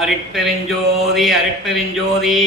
அருட்பெருஞ்சோதி அருட்பெருஞ்சோதி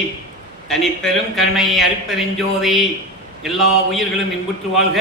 தனிப்பெரும் கருணை அருட்பெருஞ்சோதி. எல்லா உயிர்களும் இன்புற்று வாழ்க,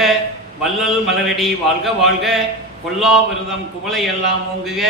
வள்ளல் மலரடி வாழ்க வாழ்க, கொல்லா விரதம் குவளை எல்லாம் ஓங்குக,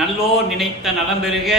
நல்லோர் நினைத்த நலம் பெறுக,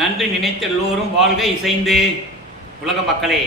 நன்றி நினைத்த எல்லோரும் வாழ்க இசைந்து. உலக மக்களே,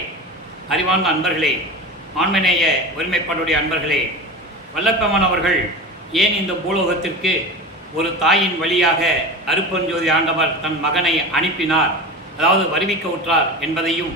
அறிவார்ந்த அன்பர்களே, ஆண்மநேய ஒருமைப்பாடுடைய அன்பர்களே, வல்லப்பெருமான் அவர்கள் ஏன் இந்த பூலோகத்திற்கு ஒரு தாயின் வழியாக அருட்பெருஞ்சோதி ஆண்டவர் தன் மகனை அனுப்பினார், அதாவது வருவிக்க உற்றார் என்பதையும்,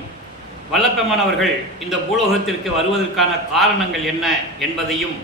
வல்லப்பெருமான் அவர்கள் இந்த பூலோகத்திற்கு வருவதற்கான காரணங்கள் என்ன என்பதையும்,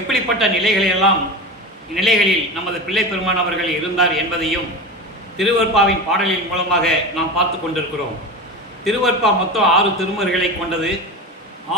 எப்படிப்பட்ட நிலைகளில் நமது பிள்ளை பெருமான் அவர்கள் இருந்தார் என்பதையும் திருவருட்பாவின் பாடலின் மூலமாக நாம் பார்த்து கொண்டிருக்கிறோம். திருவருட்பா மொத்தம் 6 திருமுறைகளை கொண்டது.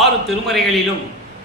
6 திருமுறைகளிலும்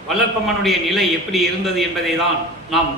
வல்லப்பெருமானுடைய நிலை எப்படி இருந்தது என்பதை தான் நாம்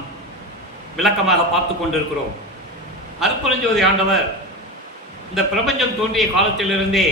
விளக்கமாக பார்த்து கொண்டிருக்கிறோம். அருட்பெருஞ்சோதி ஆண்டவர் இந்த பிரபஞ்சம் தோன்றிய காலத்திலிருந்தே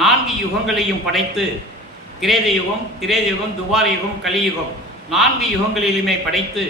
4 யுகங்களையும் படைத்து, கிரேத யுகம், திரேத யுகம், துவார யுகம், கலியுகம், 4 யுகங்களிலுமே படைத்து,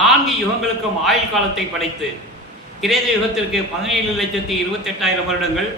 4 யுகங்களுக்கும் ஆயுள் காலத்தை படைத்து, கிரேத யுகத்திற்கு 17,28,000 வருடங்கள்,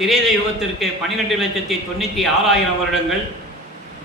திரேத யுகத்திற்கு 12,96,000 வருடங்கள்,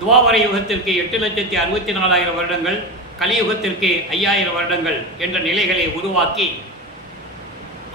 துவாபர யுகத்திற்கு 8,64,000 வருடங்கள், கலியுகத்திற்கு 5,000 வருடங்கள் என்ற நிலைகளை உருவாக்கி,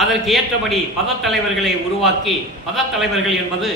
அதற்கு ஏற்றபடி பதத்தலைவர்களை உருவாக்கி, பதத்தலைவர்கள் என்பது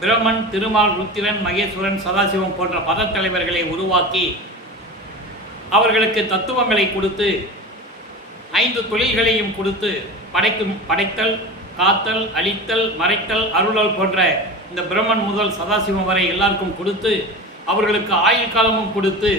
பிரம்மன், திருமால், ருத்திரன், மகேஸ்வரன், சதாசிவம் போன்ற பதத்தலைவர்களை உருவாக்கி, அவர்களுக்கு தத்துவங்களை கொடுத்து, 5 தொழில்களையும் கொடுத்து, படைத்தல், காத்தல், அழித்தல், மறைத்தல், அருளல் போன்ற இந்த பிரம்மன் முதல் சதாசிவம் வரை எல்லாருக்கும் கொடுத்து, அவர்களுக்கு ஆயுள் காலமும் கொடுத்து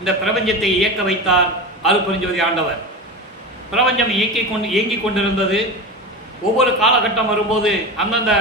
இந்த பிரபஞ்சத்தை இயக்க வைத்தார் அருட்பெருஞ்சோதி ஆண்டவர். பிரபஞ்சம் இயங்கிக் கொண்டிருந்தது. ஒவ்வொரு காலகட்டம் வரும்போது அந்தந்த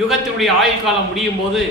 யுகத்தினுடைய ஆயுள் காலம் முடியும் போது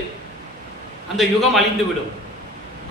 அந்த யுகம் அழிந்துவிடும்.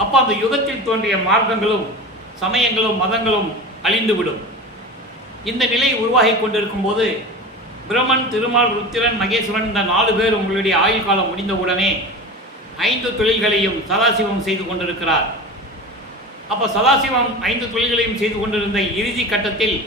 அப்போ அந்த யுகத்தில் தோன்றிய மார்க்கங்களும் சமயங்களும் மதங்களும் அழிந்துவிடும். இந்த நிலை உருவாகி கொண்டிருக்கும் போது பிரம்மன், திருமால், ருத்திரன், மகேஸ்வரன் இந்த 4 பேர் உங்களுடைய ஆயுள் காலம் முடிந்தவுடனே 5 தொழில்களையும் சதாசிவம் செய்து கொண்டிருக்கிறார். அப்போ சதாசிவம் 5 தொழில்களையும் செய்து கொண்டிருந்த இறுதி கட்டத்தில்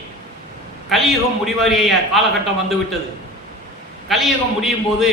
கலியுகம் முடிவடைய காலகட்டம் வந்துவிட்டது. கலியுகம் முடியும் போது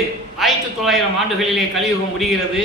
1900 ஆண்டுகளிலே கலியுகம் முடிகிறது.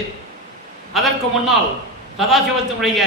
அதற்கு முன்னால் சதாசிவத்தினுடைய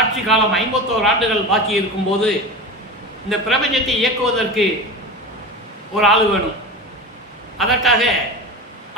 ஆட்சி காலம் 51 ஆண்டுகள் பாக்கி இருக்கும்போது இந்த பிரபஞ்சத்தை இயக்குவதற்கு ஒரு ஆள் வேணும். அதற்காக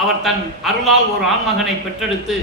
அவர் தன் அருளால் ஒரு ஆண்மகனை பெற்றெடுத்து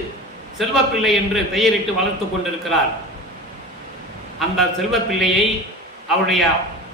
செல்வப்பிள்ளை என்று பெயரிட்டு வளர்த்து கொண்டிருக்கிறார். அந்த செல்வப்பிள்ளையை, அவருடைய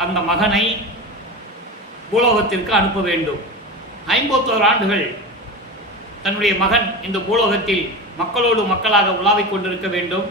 அந்த மகனை பூலோகத்திற்கு அனுப்ப வேண்டும். 51 ஆண்டுகள் தன்னுடைய மகன் இந்த பூலோகத்தில் மக்களோடு மக்களாக உலாவிக் கொண்டிருக்க வேண்டும்.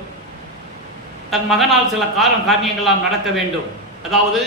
தன் மகனால் சில காரியங்களாம் நடக்க வேண்டும். அதாவது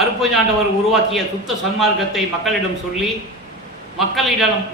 அருட்பெருஞ்சாண்டவர் உருவாக்கிய சுத்த சன்மார்க்கத்தை மக்களிடம் சொல்லி,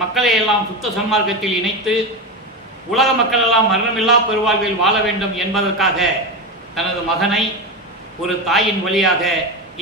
மக்களையெல்லாம் சுத்த சன்மார்க்கத்தில் இணைத்து, உலக மக்களெல்லாம் மரணமில்லா பெருவாழ்வில் வாழ வேண்டும் என்பதற்காக தனது மகனை ஒரு தாயின் வழியாக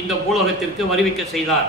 இந்த பூலோகத்திற்கு வருவிக்க செய்தார்.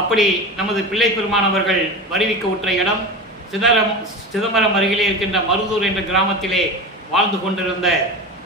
அப்படி நமது பிள்ளை பெருமான் அவர்கள் வருவிக்க உற்ற இடம் சிதம்பரம் அருகிலே இருக்கின்ற மருதூர் என்ற கிராமத்திலே வாழ்ந்து கொண்டிருந்த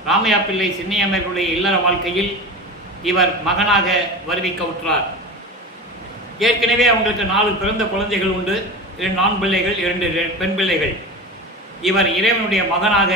ராமையா பிள்ளை சின்னையம்மர்களுடைய இல்லற வாழ்க்கையில் இவர் மகனாக வருவிக்க உற்றார். ஏற்கனவே அவங்களுக்கு 4 பிறந்த குழந்தைகள் உண்டு. 2 ஆண் பிள்ளைகள், 2 பெண் பிள்ளைகள். இவர் இறைவனுடைய மகனாக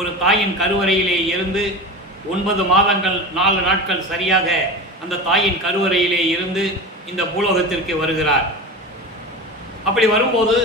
ஒரு தாயின் கருவறையிலே இருந்து 9 மாதங்கள் 4 நாட்கள் சரியாக அந்த தாயின் கருவறையிலே இருந்து இந்த பூலோகத்திற்கு வருகிறார். அப்படி வரும்போது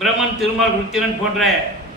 பிரம்மன், திருமால், ருத்திரன் போன்ற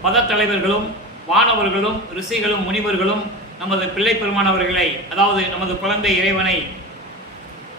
பதத்தலைவர்களும் வானவர்களும் ரிஷிகளும் முனிவர்களும் நமது பிள்ளை பெருமானவர்களை, அதாவது நமது குழந்தை இறைவனை,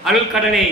அருள்கடலே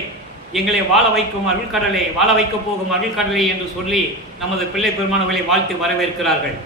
எங்களை வாழ வைக்கும் அருள்கடலே, வாழ வைக்கப் போகும் அருள்கடலே என்று சொல்லி நமது பிள்ளை பெருமானவர்களை வாழ்த்து வரவேற்கிறார்கள்.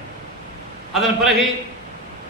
அதன் பிறகு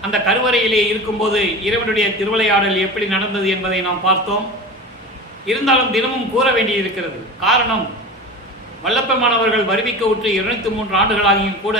அந்த கருவறையிலே இருக்கும்போது இறைவனுடைய திருவிளையாடல் எப்படி நடந்தது என்பதை நாம் பார்த்தோம். இருந்தாலும் தினமும் கூற வேண்டியிருக்கிறது. காரணம், வல்லப்பெருமானவர்கள் வருவிக்க உற்று 203 ஆண்டுகளாகியும் கூட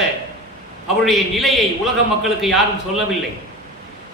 அவருடைய நிலையை உலக மக்களுக்கு யாரும் சொல்லவில்லை.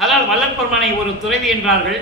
அதனால் வல்லப்பெருமானை ஒரு துறவி என்றார்கள்.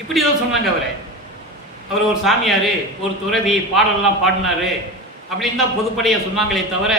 இப்படிதான் சொன்னாங்க. அவர் ஒரு சாமியார், ஒரு துறவி, பாடலெல்லாம் பாடினார் அப்படின்னு தான் பொதுப்படையாக சொன்னாங்களே தவிர,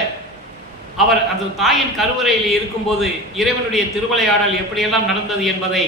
அவர் அந்த தாயின் கருவறையில் இருக்கும்போது இறைவனுடைய திருவிளையாடல் எப்படியெல்லாம் நடந்தது என்பதை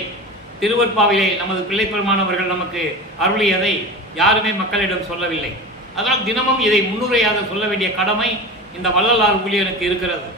திருவருட்பாவிலே நமது பிள்ளை பெருமானவர்கள் நமக்கு அருளியதை யாருமே மக்களிடம் சொல்லவில்லை. அதனால் தினமும் இதை முன்னுரையாக சொல்ல வேண்டிய கடமை இந்த வள்ளலார் ஊழியனுக்கு இருக்கிறது.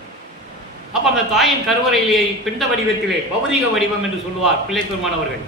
அப்போ அந்த தாயின் கருவறையிலேயே பிண்ட வடிவத்திலே, பௌதிக வடிவம் என்று சொல்லுவார் பிள்ளை பெருமானவர்கள்,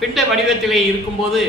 பிண்ட வடிவத்திலே இருக்கும்போது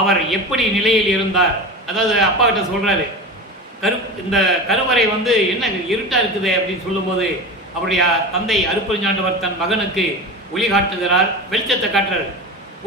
அவர் எப்படி நிலையில் இருந்தார், அதாவது அப்பா கிட்ட சொல்றாரு, இந்த கருவறை என்ன இருட்டா இருக்குது அப்படின்னு சொல்லும்போது அவருடைய தந்தை அருட்பெருஞ்சாண்டவர் தன் மகனுக்கு ஒளி காட்டுகிறார், வெளிச்சத்தை காட்டுறார்.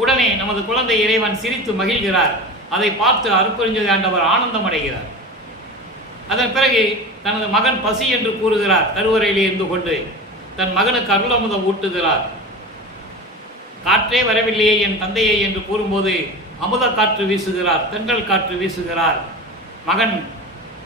உடனே நமது குழந்தை இறைவன் சிரித்து மகிழ்கிறார். அதை பார்த்து அருட்பெருஞ்சாண்டவர் ஆனந்தம் அடைகிறார். அதன் பிறகு தனது மகன் பசி என்று கூறுகிறார். கருவறையிலே இருந்து கொண்டு தன் மகனுக்கு அருளமுதம் ஊட்டுகிறார். காற்றே வரவில்லையே என் தந்தையை என்று கூறும்போது அமுத காற்று வீசுகிறார், தென்றல் காற்று வீசுகிறார். மகன்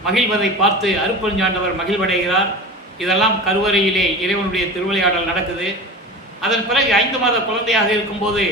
மகிழ்வதை பார்த்து அருட்பெருஞ்சாண்டவர் மகிழ்வடைகிறார். இதெல்லாம் கருவறையிலே இறைவனுடைய திருவிளையாடல் நடக்குது. அதன் பிறகு 5 மாத குழந்தையாக இருக்கும்போது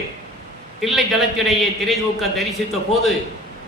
தில்லை ஜலத்திடையே திரை தூக்க தரிசித்த போது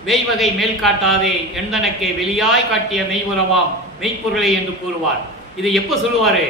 மெய்வகை மேல் காட்டாதே எந்தனக்கே வெளியாய் காட்டிய மெய்வுறவாம் மெய்ப்பொருளை என்று கூறுவார். இது எப்போ சொல்லுவார்?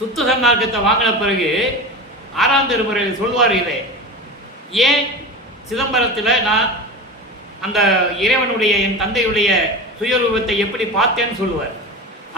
சுத்த சன்மார்க்கத்தை வாங்கின பிறகு 6ஆம் திருமுறையில் சொல்லுவார். இதை ஏன் சிதம்பரத்தில் நான் அந்த இறைவனுடைய என் தந்தையுடைய சுயரூபத்தை எப்படி பார்த்தேன்னு சொல்லுவார்.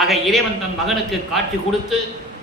ஆக இறைவன் தன் மகனுக்கு காட்சி கொடுத்து,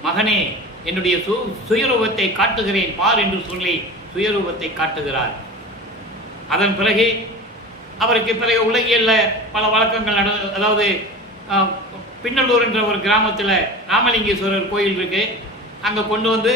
மகனே என்னுடைய சுயரூபத்தை காட்டுகிறேன் பார் என்று சொல்லி சுயரூபத்தை காட்டுகிறார். அதன் பிறகு அவருக்கு பிறகு உலகியலில் பல வழக்கங்கள் அதாவது பின்னலூர் என்ற ஒரு கிராமத்தில் ராமலிங்கேஸ்வரர் கோயில் இருக்குது. அங்கே கொண்டு வந்து,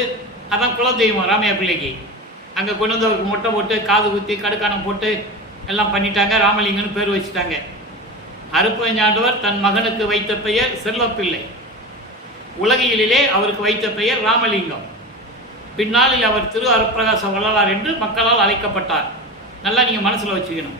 அதான் குலதெய்வம் ராமையா பிள்ளைக்கு, அங்கே கொண்டு வந்து அவருக்கு மொட்டை போட்டு காது குத்தி கடுக்கானம் போட்டு எல்லாம் பண்ணிட்டாங்க. ராமலிங்கன்னு பேர் வச்சுட்டாங்க. அருட்பெருஞ்சாண்டவர் தன் மகனுக்கு வைத்த பெயர் செல்வப்பிள்ளை. உலகியலிலே அவருக்கு வைத்த பெயர் ராமலிங்கம். பின்னாளில் அவர் திரு அருட்பிரகாச வள்ளலார் என்று மக்களால் அழைக்கப்பட்டார். நல்லா நீங்கள் மனசில் வச்சுக்கணும்.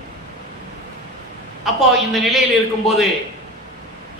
அப்போ இந்த நிலையில் இருக்கும்போது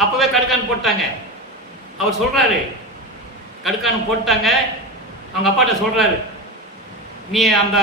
அப்போவே கடுக்கான் போட்டாங்க. அவர் சொல்கிறாரு, கடுக்கான் போட்டாங்க. அவங்க அப்பாட்ட சொல்கிறாரு, நீ அந்த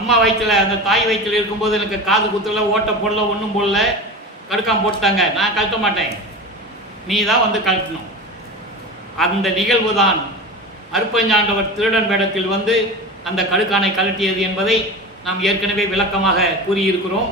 அம்மா வயிற்றில் அந்த தாய் வயிற்றில் இருக்கும்போது எனக்கு காது குத்துல ஓட்ட போடல, ஒன்றும் போடல, கடுக்கான் போட்டாங்க, நான் கழட்ட மாட்டேன், நீ தான் கழட்டணும். அந்த நிகழ்வு தான் அருட்பெருஞ்சாண்டவர் திருடன் வேடத்தில் அந்த கடுக்கானை கழட்டியது என்பதை நாம் ஏற்கனவே விளக்கமாக கூறியிருக்கிறோம்.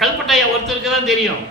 கல்பட்டைய ஒருத்தருக்கு தான் தெரியும்.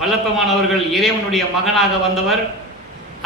வல்லப்பெருமானவர்கள் இறைவனுடைய மகனாக வந்தவர்,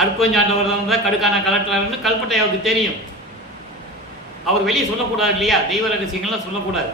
அருட்பெருஞ்சாண்டவர் தான் கடுக்கான கலெக்டர்னு கல்பட்டையாவுக்கு தெரியும். அவர் வெளியே சொல்லக்கூடாது இல்லையா, தெய்வ ரகசியங்கள்லாம் சொல்லக்கூடாது.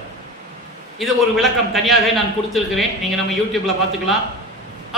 இது ஒரு விளக்கம் தனியாக நான் கொடுத்துருக்கிறேன், நீங்கள் நம்ம யூடியூப்பில் பார்த்துக்கலாம்.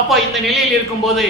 அப்போ இந்த நிலையில் இருக்கும்போது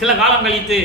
சில காலம் கழித்து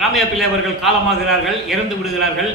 ராமையா பிள்ளை அவர்கள் காலமாகிறார்கள், இறந்து விடுகிறார்கள்.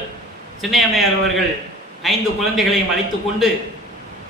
சின்னையம்மையார் அவர்கள் 5 குழந்தைகளையும் அழைத்து கொண்டு,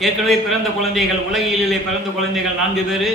ஏற்கனவே பிறந்த குழந்தைகள், உலகிலே பிறந்த குழந்தைகள் 4 பேர்,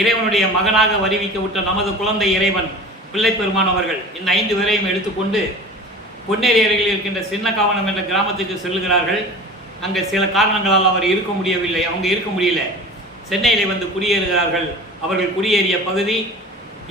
இறைவனுடைய மகனாக வருவிக்க விட்ட நமது குழந்தை இறைவன் பிள்ளை பெருமான் அவர்கள் இந்த 5 பேரையும் எடுத்துக்கொண்டு பொன்னேரி அருகில் இருக்கின்ற சின்ன காவனம் என்ற கிராமத்துக்கு செல்கிறார்கள். அங்கே சில காரணங்களால் அவர் இருக்க முடியவில்லை, அவங்க இருக்க முடியல. சென்னையில் குடியேறுகிறார்கள். அவர்கள் குடியேறிய பகுதி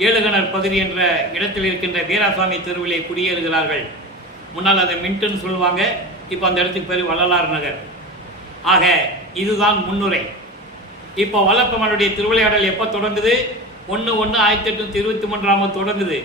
ஏழுகணர் பகுதி என்ற இடத்தில் இருக்கின்ற வீராசாமி தெருவிலே குடியேறுகிறார்கள். முன்னால் அதை மின்ட்டுன்னு சொல்லுவாங்க, இப்போ அந்த இடத்துக்கு பேர் வள்ளலார் நகர். ஆக இதுதான் முன்னுரை. இப்போ வல்லப்பெருமானுடைய திருவிளையாடல் எப்போ தொடங்குது? 1/1/1823 தொடங்குது.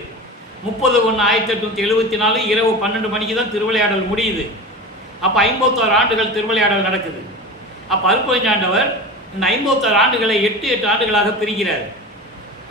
30/1/1874 இரவு 12 மணிக்கு தான் திருவிளையாடல் முடியுது. அப்போ 51 ஆண்டுகள் திருவிளையாடல் நடக்குது. அப்போ அருட்பெருஞ்சாண்டவர் இந்த 51 ஆண்டுகளை 8 ஆண்டுகளாக பிரிக்கிறார்.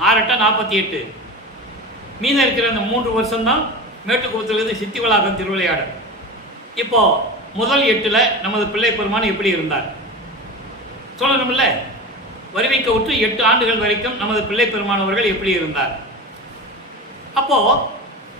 6 48. மீதம் இருக்கிற அந்த 3 வருஷம்தான் மேட்டுக்குளத்திலிருந்து சித்தி வளாகம் திருவிளையாடல். இப்போ முதல் 8ல் நமது பிள்ளை பெருமான் எப்படி இருந்தார் சொல்லணும்ல. வருவிக்க விட்டு 8 ஆண்டுகள் வரைக்கும் நமது பிள்ளை பெருமான் அவர்கள் எப்படி இருந்தார். அப்போ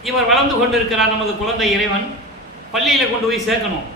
இவர் வளர்ந்து கொண்டிருக்கிறார். நமது குழந்தை இறைவன் பள்ளியில் கொண்டு போய் சேர்க்கணும்.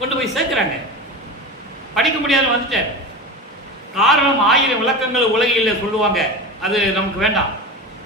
கொண்டு போய் சேர்க்கிறாங்க. படிக்க முடியாத வந்துட்டார். காரணம் 1000 விளக்கங்கள் உலகில் சொல்லுவாங்க, அது நமக்கு வேண்டாம்.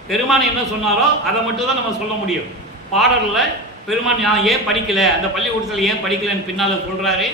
பெருமான் என்ன சொன்னாரோ அதை மட்டும் தான் நம்ம சொல்ல முடியும். பாடலில் பெருமான் நான் ஏன் படிக்கலை, அந்த பள்ளிக்கூடத்தில் ஏன் படிக்கலைன்னு பின்னால் சொல்கிறாரு.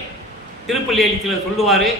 திருப்பள்ளி எழுச்சியில் சொல்லுவார்,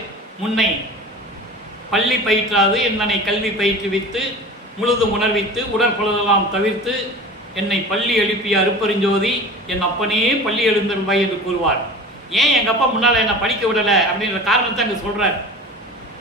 முன்னை பள்ளி பயிற்றாது என்னை கல்வி பயிற்றுவித்து முழுதும் உணர்வித்து உடற்பொழுதெல்லாம் தவிர்த்து என்னை பள்ளி எழுப்பிய அருட்பெருஞ்சோதி என் அப்பனே பள்ளி எழுந்தருள்வாய் என்று கூறுவார். ஏன் எங்கள் அப்பா முன்னால் என்னை படிக்க விடலை அப்படின்ற காரணத்தை அங்கே சொல்கிறார்.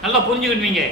நல்லா புரிஞ்சுக்கிட்டீங்க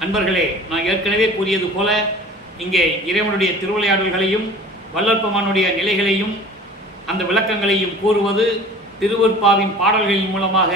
நண்பர்களே. நான் ஏற்கனவே கூறியது போல இங்கே இறைவனுடைய திருவிளையாடல்களையும் வல்லற்பெருமானுடைய நிலைகளையும் அந்த விளக்கங்களையும் கூறுவது திருவருட்பாவின் பாடல்களின் மூலமாக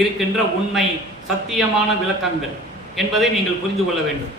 இருக்கின்ற உண்மை சத்தியமான விளக்கங்கள் என்பதை நீங்கள் புரிந்து கொள்ள வேண்டும்.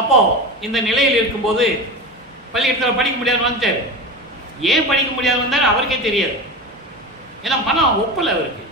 அப்போது இந்த நிலையில் இருக்கும்போது பள்ளிக்கூடத்தில் படிக்க முடியாது வந்துட்டார். ஏன் படிக்க முடியாது வந்தார் அவருக்கே தெரியாது. ஏன்னா மனம் ஒப்பலை, அவருக்கு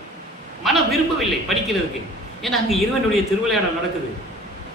மனம் விரும்பவில்லை படிக்கிறதுக்கு. ஏன்னா அங்கே இறைவனுடைய திருவிளையாடல் நடக்குது.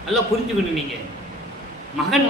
நல்லா புரிஞ்சுக்கணும். நீங்கள் மகன்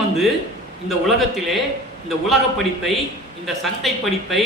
இந்த உலகத்திலே இந்த உலக படிப்பை, இந்த சண்டை படிப்பை,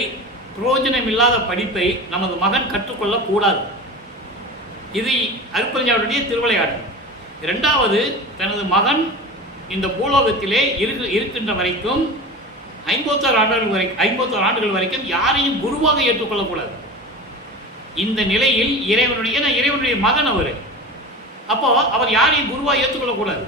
பிரயோஜனம் இல்லாத படிப்பை நமது மகன் கற்றுக்கொள்ளக்கூடாது. இது அருட்பெருஞ்சாண்டவருடைய திருவிளையாடல். இரண்டாவது, தனது மகன் இந்த பூலோகத்திலே இருக்கின்ற வரைக்கும் 51 ஆண்டுகள் வரைக்கும் யாரையும் குருவாக ஏற்றுக்கொள்ளக்கூடாது. இந்த நிலையில் இறைவனுடைய மகன் அவர். அப்போ அவர் யாரையும் குருவாக ஏற்றுக்கொள்ளக்கூடாது,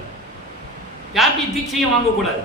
யார்கிட்டையும் தீட்சையும் வாங்கக்கூடாது.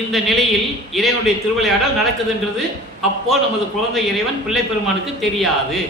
இந்த நிலையில் இறைவனுடைய திருவிளையாடல் நடக்குதுன்றது அப்போ நமது குழந்தை இறைவன் பிள்ளை பெருமானுக்கு தெரியாது.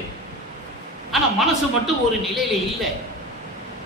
ஆனால் மனசு மட்டும் ஒரு நிலையில இல்லை.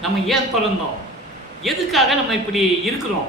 நம்ம ஏன் பிறந்தோம், எதுக்காக நம்ம இப்படி இருக்கிறோம்,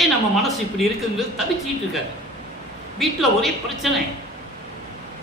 ஏன் நம்ம மனசு இப்படி இருக்குங்கிறது தவிச்சிட்டு இருக்காரு. வீட்டில் ஒரே பிரச்சனை.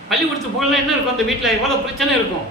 பள்ளிக்கூடத்து போகலாம் என்ன இருக்கும், அந்த வீட்டில் எவ்வளோ பிரச்சனை இருக்கும்.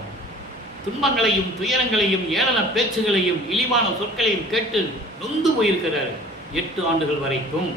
துன்பங்களையும் துயரங்களையும் ஏளன பேச்சுகளையும் இழிவான சொற்களையும் கேட்டு நொந்து போயிருக்கிறாரு 8 ஆண்டுகள் வரைக்கும்.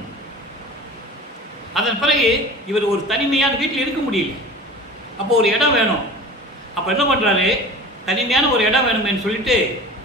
அதன் பிறகு இவர் ஒரு தனிமையான வீட்டில் இருக்க முடியல. அப்போ ஒரு இடம் வேணும். அப்போ என்ன பண்ணுறாரு, தனிமையான ஒரு இடம் வேணுமேன்னு சொல்லிட்டு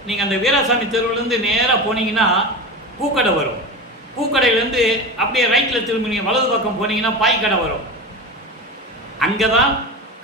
நீங்கள் அந்த வீராசாமி தெருவிலேருந்து நேராக போனீங்கன்னா பூக்கடை வரும். பூக்கடையிலேருந்து அப்படியே ரைட்டில் திரும்பினீங்க, வலது பக்கம் போனீங்கன்னா பாய்க்கடை வரும். அங்கே தான்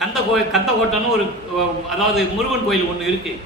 கந்தக்கோட்டைன்னு ஒரு, அதாவது முருகன் கோயில் ஒன்று இருக்குது.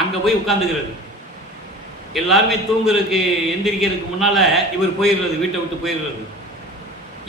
அங்கே போய் உட்காந்துக்கிறது. எல்லாருமே தூங்குறதுக்கு எந்திரிக்கிறதுக்கு முன்னால் இவர் போயிடுறது, வீட்டை விட்டு போயிடுறது.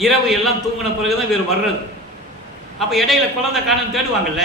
இரவு எல்லாம் தூங்கின பிறகு தான் இவர் வர்றது. அப்போ இடையில குழந்தை காணுன்னு தேடுவாங்கல்ல,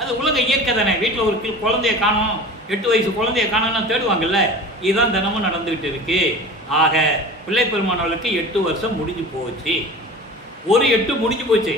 அது உலக இயற்கை தானே. வீட்டில் ஒரு குழந்தைய காணும், 8 வயசு குழந்தைய காணும்னா தேடுவாங்கல்ல. இதுதான் தினமும் நடந்துக்கிட்டு இருக்கு. ஆக பிள்ளை பெருமானவர்களுக்கு 8 வருஷம் முடிஞ்சு போச்சு. ஒரு 8 முடிஞ்சு போச்சு.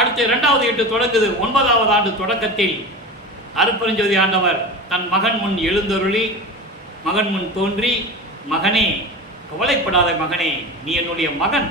அடுத்து 2வது 8 தொடங்குது. 9வது ஆண்டு தொடக்கத்தில் அருட்பெருஞ்சோதி ஆண்டவர் தன் மகன் முன் எழுந்தருளி, மகன் முன் தோன்றி, மகனே கவலைப்படாத மகனே, நீ என்னுடைய மகன்.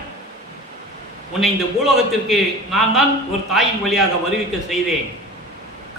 உன்னை இந்த பூலோகத்திற்கு நான் தான் ஒரு தாயின் வழியாக வருவிக்க செய்தேன்.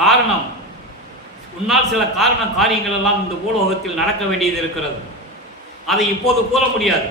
காரணம், உன்னால் சில காரியங்கள் எல்லாம் இந்த பூலோகத்தில் நடக்க வேண்டியது இருக்கிறது. அதை இப்போது கூற முடியாது.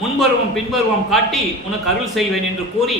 முன்பருவம் பின்பருவம் காட்டி உனக்கு அருள் செய்வேன் என்று கூறி,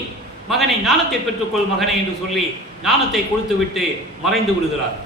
மகனை ஞானத்தை பெற்றுக்கொள் மகனே என்று சொல்லி ஞானத்தை கொடுத்து விட்டு மறைந்து விடுகிறார்.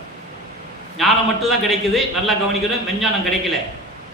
ஞானம் மட்டும்தான் கிடைக்குது. நல்லா கவனிக்கணும், மெஞ்ஞானம் கிடைக்கல,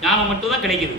ஞானம் மட்டும்தான் கிடைக்குது.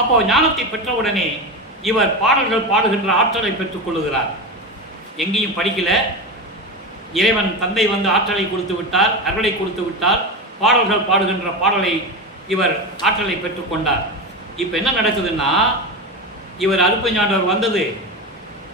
அப்போ ஞானத்தை பெற்றவுடனே இவர் பாடல்கள் பாடுகின்ற ஆற்றலை பெற்றுக் கொள்ளுகிறார். எங்கேயும் படிக்கல, இறைவன் தந்தை ஆற்றலை கொடுத்து விட்டார், அருளை கொடுத்து விட்டார். பாடல்கள் பாடுகின்ற பாடலை இவர் ஆற்றலை பெற்றுக்கொண்டார். இப்போ என்ன நடக்குதுன்னா, இவர் அருட்பெருஞ்சாண்டவர் வந்தது,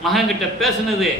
மகன்கிட்ட பேசுனது,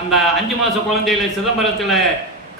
அந்த 5 மாத குழந்தையில சிதம்பரத்தில்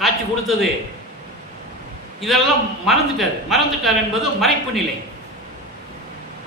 காட்சி கொடுத்தது, இதெல்லாம் மறந்துட்டார் என்பது மறைப்பு நிலை.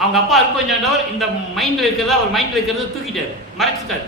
அவங்க அப்பா அருட்பெருஞ்சாண்டவர் இந்த மைண்டில் இருக்கிறதா, அவர் மைண்டில் இருக்கிறத தூக்கிட்டார், மறைச்சிட்டார்.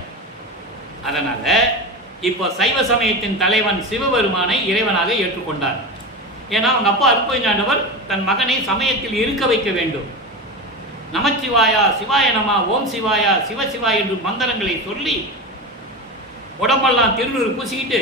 அதனால் இப்போ சைவ சமயத்தின் தலைவன் சிவபெருமானை இறைவனாக ஏற்றுக்கொண்டார். ஏன்னா அவங்க அப்பா அருட்பெருஞ்சாண்டவர் தன் மகனை சமயத்தில் இருக்க வைக்க வேண்டும். நமச்சிவாயா, சிவாய நம, ஓம் சிவாயா, சிவசிவா என்று மந்திரங்களை சொல்லி உடம்பெல்லாம் திருநீர் பூசிக்கிட்டு,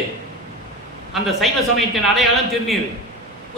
அந்த சைவ சமயத்தின் அடையாளம் திருநீர்,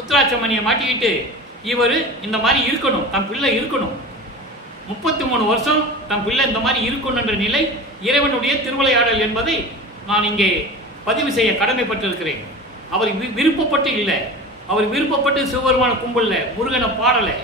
உத்திராட்சமணியை மாட்டிக்கிட்டு இவர் இந்த மாதிரி இருக்கணும், தன் பிள்ளை இருக்கணும். 33 வருஷம் தன் பிள்ளை இந்த மாதிரி இருக்கணுன்ற நிலை இறைவனுடைய திருவிளையாடல் என்பதை நான் இங்கே பதிவு செய்ய கடமைப்பட்டிருக்கிறேன். அவர் விருப்பப்பட்டு இல்லை, அவர் விருப்பப்பட்டு சிவபெருமான கும்பல்ல முருகனை பாடலை.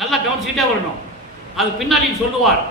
நல்லா கவனிச்சுட்டே வரணும். அது பின்னாடி சொல்லுவார்,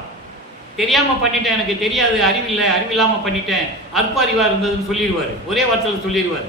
தெரியாமல் பண்ணிட்டேன், எனக்கு தெரியாது, அறிவில்லாமல் பண்ணிட்டேன், அற்பறிவாக இருந்ததுன்னு சொல்லிடுவார். ஒரே வார்த்தையில் சொல்லிடுவார்.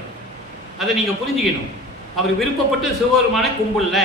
அதை நீங்கள் புரிஞ்சுக்கணும். அவர் விருப்பப்பட்டு சிவபெருமானை கும்பல்ல.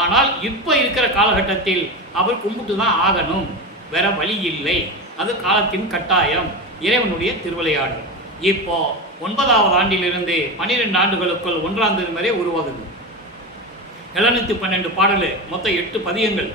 ஆனால் இப்போ இருக்கிற காலகட்டத்தில் அவர் கும்பிட்டு தான் ஆகணும், வேற வழி இல்லை. அது காலத்தின் கட்டாயம், இறைவனுடைய திருவிளையாடல். இப்போ 9வது ஆண்டிலிருந்து 12 ஆண்டுகளுக்குள் 1ஆம் திருமுறை உருவாகுது. 712 பாடல், மொத்தம் 8 பதியங்கள்.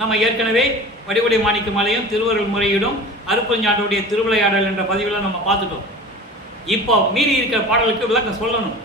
நம்ம ஏற்கனவே வடிவுடை மாணிக்க மாலையும் திருவருள் முறையிடும் அருட்பெருஞ்சாண்டவருடைய திருவிளையாடல் என்ற பதிவில் நம்ம பார்த்துட்டோம். இப்போ மீறி இருக்கிற பாடலுக்கு விளக்கம் சொல்லணும்.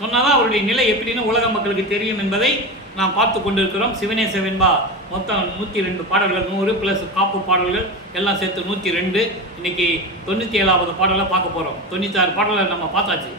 சொன்னால் தான் அவருடைய நிலை எப்படின்னு உலக மக்களுக்கு தெரியும் என்பதை நாம் பார்த்து கொண்டிருக்கிறோம். சிவனே சிவன்பா மொத்தம் 102 பாடல்கள், 100 ப்ளஸ் காப்பு பாடல்கள் எல்லாம் சேர்த்து 102. இன்னைக்கு 97வது பாடலை பார்க்க போகிறோம். 96 பாடலை நம்ம பார்த்தாச்சு.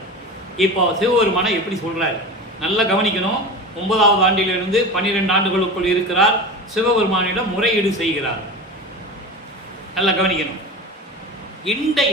இப்போ சிவபெருமானை எப்படி சொல்கிறாரு நல்லா கவனிக்கணும். 9வது ஆண்டிலிருந்து 12 ஆண்டுகளுக்குள் இருக்கிறார். சிவபெருமானிடம் முறையீடு செய்கிறார். நல்லா கவனிக்கணும். இண்டை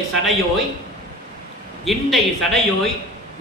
சடையோய்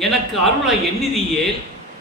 எனக்கு அருள எண்ணிதியேல்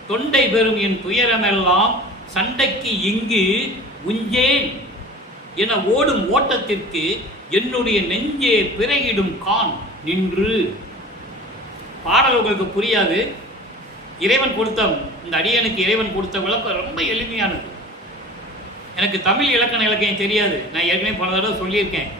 தொண்டை பெறும் என் துயரமெல்லாம் சண்டைக்கு இங்கு உஞ்சேன் என ஓடும் ஓட்டத்திற்கு என்னுடைய நெஞ்சே பிறகிடும் கான் நின்று. பாடல் உங்களுக்கு புரியாது. இறைவன் கொடுத்த இந்த அடியனுக்கு இறைவன் கொடுத்த விளக்கம் ரொம்ப எளிமையானது. எனக்கு தமிழ் இலக்கியம் தெரியாது. நான் ஏற்கனவே பல தடவை சொல்லியிருக்கேன்.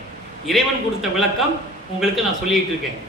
இறைவன் கொடுத்த விளக்கம் உங்களுக்கு நான் சொல்லிட்டு இருக்கேன்.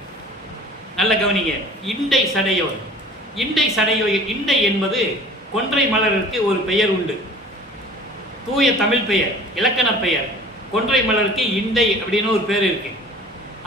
நல்ல கவனிங்க. இண்டை சடையோய். இண்டை என்பது கொன்றை மலருக்கு ஒரு பெயர் உண்டு. தூய தமிழ் பெயர், இலக்கண பெயர். கொன்றை மலருக்கு இண்டை அப்படின்னு ஒரு பேர் இருக்கு.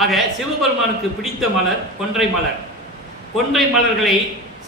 ஆக சிவபெருமானுக்கு பிடித்த மலர் கொன்றை மலர். கொன்றை மலர்களை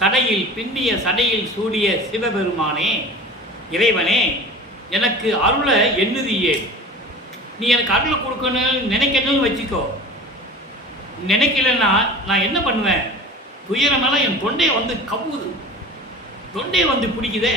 சடையில் பின்னிய சடையில் சூடிய சிவபெருமானே, இறைவனே, எனக்கு அருள எண்ணுதியே. நீ எனக்கு அருளை கொடுக்கணும்னு நினைக்கணும்னு வச்சுக்கோ. நினைக்கலன்னா நான் என்ன பண்ணுவேன்? துயரமெல்லாம் என் தொண்டையை வந்து கவுது, தொண்டையை வந்து பிடிக்குதே.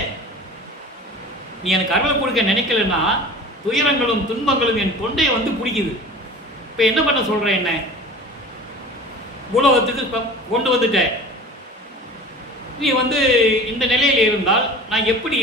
நீ எனக்கு அருளை கொடுக்க நினைக்கலன்னா துயரங்களும் துன்பங்களும் என் தொண்டையை வந்து பிடிக்குது. இப்போ என்ன பண்ண சொல்கிறேன்? என்ன உலகத்துக்கு இப்போ கொண்டு வந்துட்ட. நீ வந்து இந்த நிலையில் இருந்தால் நான் எப்படி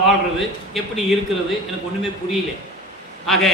வாழ்கிறது, எப்படி இருக்கிறது எனக்கு ஒன்றுமே புரியல. ஆக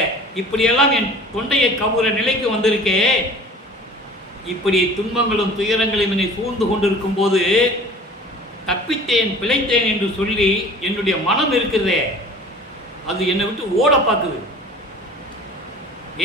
இப்படியெல்லாம் என் தொண்டையை கவுற நிலைக்கு வந்திருக்கே. இப்படி துன்பங்களும் துயரங்களும் என்னை சூழ்ந்து கொண்டிருக்கும் போது தப்பித்தேன் பிழைத்தேன் என்று சொல்லி என்னுடைய மனம் இருக்கிறதே, அது என்னை விட்டு ஓட பார்க்குது.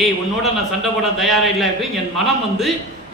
ஏய், உன்னோட நான் சண்டை போட தயாராக இல்லை அப்படின்னு என் மனம் வந்து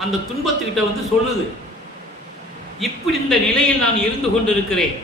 அந்த துன்பத்துக்கிட்ட வந்து சொல்லுது. இப்படி இந்த நிலையில் நான் இருந்து கொண்டிருக்கிறேன்.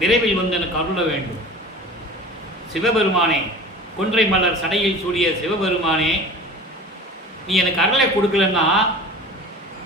விரைவில் வந்து எனக்கு அருள வேண்டும். சிவபெருமானே, கொன்றை மலர் சடையில் சூடிய சிவபெருமானே, நீ எனக்கு அருளை கொடுக்கலன்னா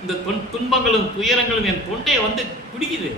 இந்த துன்பங்களும் துயரங்களும் என் தொண்டையை வந்து பிடிக்குது.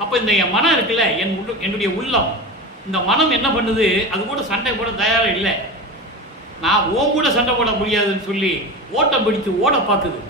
அப்போ இந்த என் மனம் இருக்குல்ல, என்னுடைய உள்ளம், இந்த மனம் என்ன பண்ணுது? அது கூட சண்டை போட தயாராக இல்லை. நான் கூட சண்டை போட முடியாதுன்னு சொல்லி ஓட்டம் பிடித்து ஓட பார்க்குது.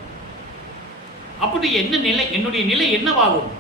அப்படி என்ன நிலை, என்னுடைய நிலை என்னவாகும்?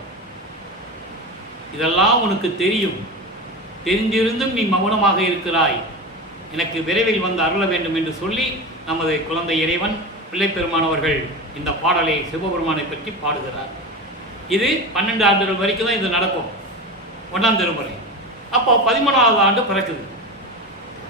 இதெல்லாம் உனக்கு தெரியும். தெரிந்திருந்தும் நீ மௌனமாக இருக்கிறாய். எனக்கு விரைவில் வந்து அருள வேண்டும் என்று சொல்லி நமது குழந்தை இறைவன் பிள்ளைப்பெருமானவர்கள் இந்த பாடலை சிவபெருமானை பற்றி பாடுகிறார். இது 12 ஆண்டுகள் வரைக்கும் தான் இது நடக்கும். 1ஆம் திருமுறை. அப்போ 13வது ஆண்டு பிறக்குது.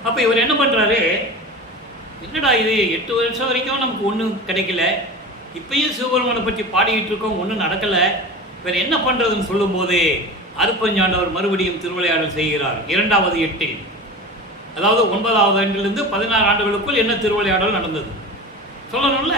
அப்போ இவர் என்ன பண்ணுறாரு? என்னடா இது, 8 வருஷம் வரைக்கும் நமக்கு ஒன்றும் கிடைக்கல, இப்பயும் சிவபெருமானை பற்றி பாடிக்கிட்டு இருக்கோம், ஒன்றும் நடக்கலை, இவர் என்ன பண்ணுறதுன்னு சொல்லும்போது அருப்பஞ்சாண்டவர் மறுபடியும் திருவிளையாடல் செய்கிறார். 2வது எட்டில், அதாவது 9வது ஆண்டிலிருந்து 16 ஆண்டுகளுக்குள் என்ன திருவிளையாடல் நடந்தது சொல்லணும்ல.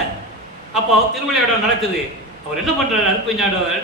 அப்போ திருவிளையாடல் நடக்குது. அவர் என்ன பண்ணுறாரு? அருப்பஞ்சாண்டவர்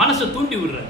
மனசை தூண்டி விடுறார்.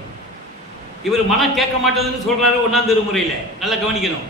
இவர் மனம் கேட்க மாட்டேதுன்னு சொல்கிறாரு 1ஆம் திருமுறையில். நல்லா கவனிக்கணும்.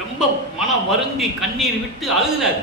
ரொம்ப மனம் வருந்தி கண்ணீர் விட்டு அழுகிறாரு.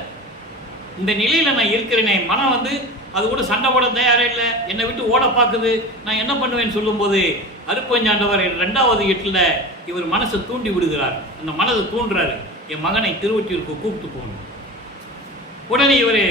இந்த நிலையில் நான் இருக்கிறேனே, மனம் வந்து அது கூட சண்டை போட தயாராக இல்லை, என்னை விட்டு ஓட பார்க்குது, நான் என்ன பண்ணுவேன்னு சொல்லும்போது அருப்பஞ்சாண்டவர் 2வது எட்டில் இவர் மனசை தூண்டி விடுகிறார். அந்த மனதை தூண்டுறாரு, என் மகனை திருவொற்றியூருக்கு கூப்பிட்டு போகணும். உடனே இவர்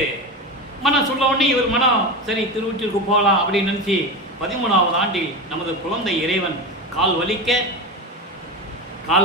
மனம் சொல்ல உடனே இவர் மனம் சரி திருவொற்றியூருக்கு போகலாம் அப்படின்னு நினச்சி 13வது ஆண்டில் நமது குழந்தை இறைவன் கால்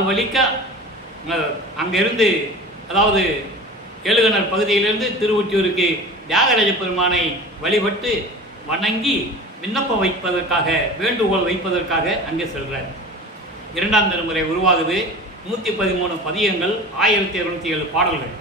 வலிக்க அங்கிருந்து, அதாவது ஏழுகணர் பகுதியிலிருந்து திருவொற்றியூருக்கு தியாகராஜ பெருமானை வழிபட்டு வணங்கி விண்ணப்பம் வைப்பதற்காக, வேண்டுகோள் வைப்பதற்காக அங்கே செல்கிறார். 2ஆம் திருமுறை உருவாகுது. 113 பதியங்கள், 1207 பாடல்கள்.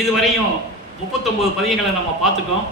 இதுவரையும் 39 பதியங்களை நம்ம பார்த்துட்டோம்.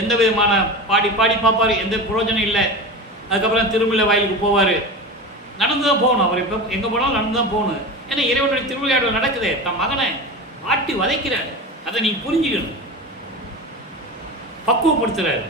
எந்த விதமான பாடி பார்ப்பார், எந்த பிரயோஜனம் இல்லை. அதுக்கப்புறம் திருமலை வாயிலுக்கு போவார். நடந்து தான் போகணும். அவர் இப்போ எங்கே போனாலும் நடந்து தான் போகணும். ஏன்னா இறைவனுடைய திருவிளையாடல் நடக்குது. தன் மகனை ஆட்டி வதைக்கிறார். அதை நீங்கள் புரிஞ்சுக்கணும். பக்குவப்படுத்துறாரு.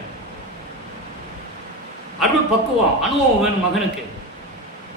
அருள் பக்குவம், அனுபவம் வேணும் மகனுக்கு.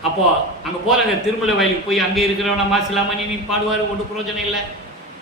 அப்போ அங்கே போகிறாங்க. திருமலை வயலுக்கு போய் அங்கே இருக்கிறவன மாசிலாமணி நீ பாடுவார், ஒரு பிரயோஜனம் இல்லை.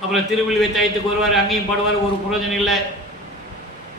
அப்புறம் திருவிழிவை தயத்துக்கு வருவார், அங்கேயும் பாடுவார், ஒரு பிரயோஜனம் இல்லை.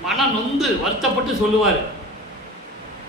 மனம் நொந்து வருத்தப்பட்டு சொல்லுவார்,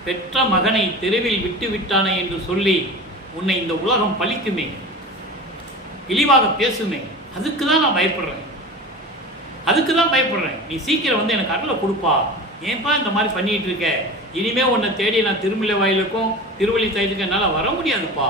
பெற்ற மகனை தெருவில் விட்டு விட்டானே என்று சொல்லி உன்னை இந்த உலகம் பழிக்குமே, இழிவாக பேசுமே, அதுக்கு தான் நான் பயப்படுறேன், அதுக்கு தான் பயப்படுறேன். நீ சீக்கிரம் வந்து எனக்கு அருளை கொடுப்பா, ஏன்பா இந்த மாதிரி பண்ணிகிட்டு இருக்க, இனிமேல் உன்னை தேடி நான் திருமலை வாயிலுக்கும் திருவள்ளி தைலுக்கும் என்னால் வர முடியாதுப்பா,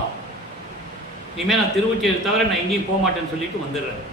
இனிமேல் நான் திருவொற்றியூரை தவிர நான் எங்கேயும் போக மாட்டேன்னு சொல்லிட்டு வந்துடுறேன்.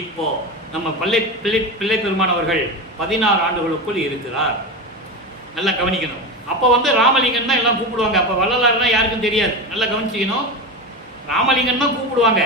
இப்போது நம்ம பிள்ளை பெருமான் அவர்கள் 16 ஆண்டுகளுக்குள் இருக்கிறார். நல்லா கவனிக்கணும். அப்போ வந்து ராமலிங்கம் தான் எல்லாம் கூப்பிடுவாங்க. அப்போ வள்ளலார்னா யாருக்கும் தெரியாது. நல்லா கவனிச்சிக்கணும். ராமலிங்கம் தான் கூப்பிடுவாங்க.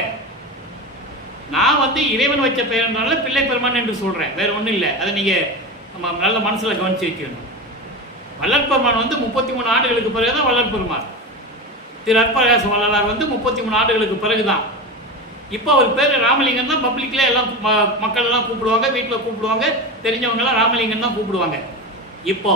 நான் வந்து இறைவன் வச்ச பெயர்னால பிள்ளை பெருமான் என்று சொல்கிறேன், வேறு ஒன்றும் இல்லை. அதை நீங்கள் நம்ம நல்ல மனசில் கவனிச்சு வைக்கணும். வள்ளற்பெருமான் வந்து 33 ஆண்டுகளுக்கு பிறகு தான் வள்ளற்பெருமான். திரு அற்பரகாச வள்ளலார் வந்து 33 ஆண்டுகளுக்கு பிறகு தான். இப்போ அவர் பேர் ராமலிங்கம் தான். பப்ளிக்கில் எல்லாம் மக்கள் எல்லாம் கூப்பிடுவாங்க, வீட்டில் கூப்பிடுவாங்க, தெரிஞ்சவங்களாம் ராமலிங்கம் தான் கூப்பிடுவாங்க. இப்போ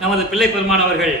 நமது பிள்ளை பெருமான் அவர்கள்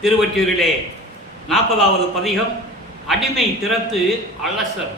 திருவொற்றியூரிலே 40வது பதிகம் அடிமை திறத்து அலசல்.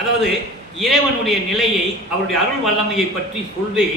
அதாவது இறைவனுடைய நிலையை, அவருடைய அருள் வல்லமையை பற்றி சொல்லி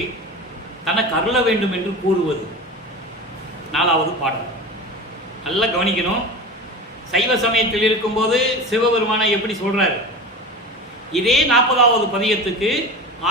தனக்கு அருள வேண்டும் என்று கூறுவது 4வது பாடல். நல்லா கவனிக்கணும். சைவ சமயத்தில் இருக்கும்போது சிவபெருமானை எப்படி சொல்றாரு, இதே 40வது பதியத்துக்கு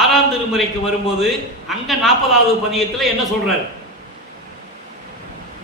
6ஆம் திருமுறைக்கு வரும்போது அங்க 40வது பதியத்தில் என்ன சொல்றாரு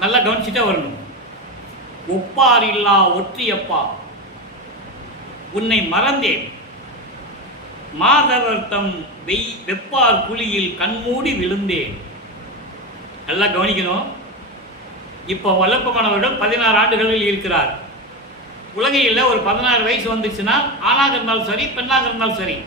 நல்லா கவனிச்சுட்டே வரணும். ஒப்பார் இல்லா ஒற்றியப்பா உன்னை மறந்தேன், மாதவர்த்தம் வெப்பார் குழியில் கண்மூடி விழுந்தேன். நல்லா கவனிக்கணும். இப்போ வல்லப்பமானவர்கள் 16 ஆண்டுகளில் இருக்கிறார். உலகையில் ஒரு 16 வயசு வந்துச்சுன்னா ஆணாக இருந்தாலும் சரி, பெண்ணாக இருந்தாலும் சரி,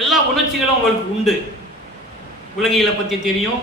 எல்லா உணர்ச்சிகளும் அவங்களுக்கு உண்டு. உலகையில பற்றி தெரியும்,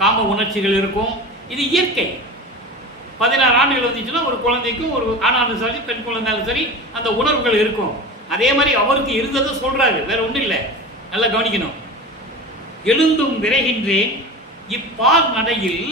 காம உணர்ச்சிகள் இருக்கும், இது இயற்கை. 16 ஆண்டுகள் வந்துச்சுன்னா ஒரு குழந்தைக்கும், ஒரு ஆணாலும் சரி பெண் குழந்தையாலும் சரி, அந்த உணர்வுகள் இருக்கும். அதே மாதிரி அவருக்கு இருந்ததை சொல்றாரு, வேற ஒன்றும் இல்லை. நல்லா கவனிக்கணும். எழுந்தும் விரைகின்றேன் இப்பார் நடையில்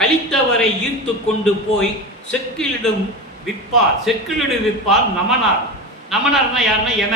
கழித்தவரை ஈர்த்து கொண்டு போய் செக்கிலிடும் விற்பார். செக்கிலிடு விற்பார் நமனார். நமனார்னா யாருன்னா எம.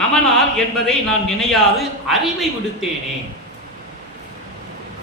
நமனார் என்பதை நான் நினையாது அறிவை விடுத்தேனே.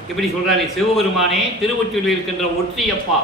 இப்படி சொல்றாரு சிவபெருமானே, திருவொற்றியூரில் இருக்கின்ற ஒற்றியப்பா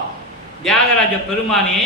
தியாகராஜ பெருமானே,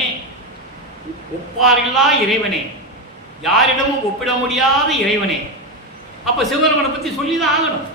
ஒப்பாரில்லா இறைவனே, யாரிடமும் ஒப்பிட முடியாத இறைவனே. அப்போ சிவபெருமானை பற்றி சொல்லி தான் ஆகணும்.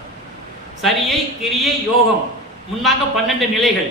சரியை, கிரியை, யோகம், முன்னாங்க 12 நிலைகள்.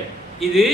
இது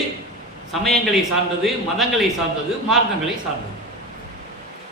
சமயங்களை சார்ந்தது, மதங்களை சார்ந்தது, மார்க்கங்களை சார்ந்தது.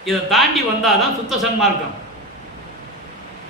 இதை தாண்டி வந்தால் தான் சுத்த சன்மார்க்கம்.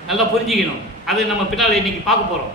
நல்லா புரிஞ்சுக்கணும். அது நம்ம பின்னால் இன்னைக்கு பார்க்க போகிறோம்.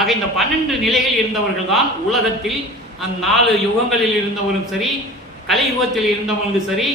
ஆக இந்த 12 நிலைகள் இருந்தவர்கள் தான் உலகத்தில் அந்த 4 யுகங்களில் இருந்தவர்களும் சரி, கலியுகத்தில் இருந்தவர்களும் சரி,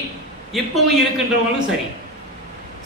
இப்பவும் இருக்கின்றவர்களும் சரி.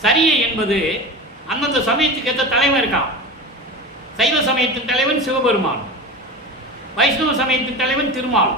சரியை என்பது அந்தந்த சமயத்துக்கு ஏற்ற தலைவன் இருக்கான். சைவ சமயத்தின் தலைவன் சிவபெருமான், வைஷ்ணவ சமயத்தின் தலைவன் திருமால்,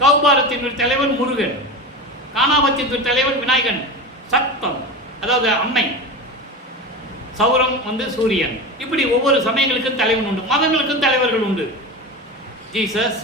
கௌபாரத்தின் தலைவன் முருகன், காணாபத்தின் தலைவன் விநாயகன், சக்தம் அதாவது அம்மை, சௌரம் வந்து சூரியன். இப்படி ஒவ்வொரு சமயங்களுக்கும் தலைவன் உண்டு, மதங்களுக்கும் தலைவர்கள் உண்டு. ஜீசஸ்,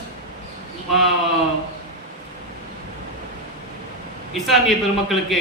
இஸ்லாமிய பெருமக்களுக்கு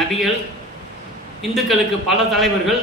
நபிகள், இந்துக்களுக்கு பல தலைவர்கள்,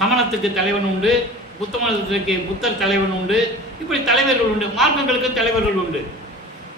சமணத்துக்கு தலைவன் உண்டு, புத்த மதத்திற்கு புத்தர் தலைவன் உண்டு. இப்படி தலைவர்கள் உண்டு. மார்க்கங்களுக்கு தலைவர்கள் உண்டு.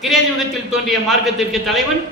கிரேயுகத்தில் தோன்றிய மார்க்கத்திற்கு தலைவன்,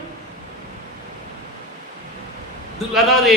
அதாவது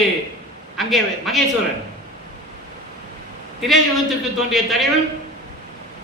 அங்கே மகேஸ்வரன். திரேயுகத்திற்கு தோன்றிய தலைவன்,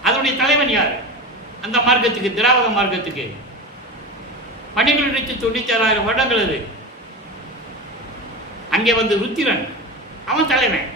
அதனுடைய தலைவன் யார்? அந்த மார்க்கத்துக்கு, திராவிட மார்க்கத்துக்கு 12,96,000 வருடங்கள் அது. அங்கே வந்து ருத்திரன், அவன் தலைவன்.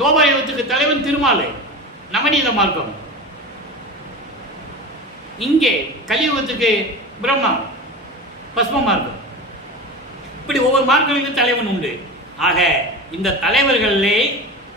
தோபாயுகத்துக்கு தலைவன் திருமாலை, நவநீத மார்க்கம். இங்கே கலியுகத்துக்கு பிரம்மா, பஸ்ம மார்க்கம். இப்படி ஒவ்வொரு மார்க்கங்களுக்கும் தலைவன் உண்டு. ஆக இந்த தலைவர்களே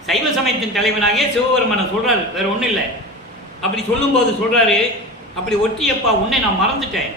சைவ சமயத்தின் தலைவனாகிய சிவபெருமானை சொல்றாரு, வேற ஒன்றும் இல்லை. அப்படி சொல்லும்போது சொல்றாரு, அப்படி ஒற்றியப்பா உன்னை நான் மறந்துட்டேன்,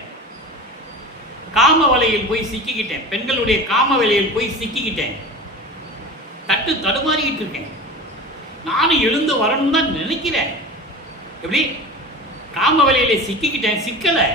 காம வலையில் போய் சிக்கிக்கிட்டேன், பெண்களுடைய காம வலையில் போய் சிக்கிக்கிட்டேன், தட்டு தடுமாறிக்கிட்டு இருக்கேன், நானும் எழுந்து வரணும்னு தான் நினைக்கிறேன். எப்படி காம வலையில சிக்கிக்கிட்டேன், சிக்கலை.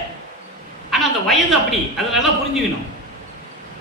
ஆனால் அந்த வயது அப்படி, அதை நல்லா புரிஞ்சுக்கணும்.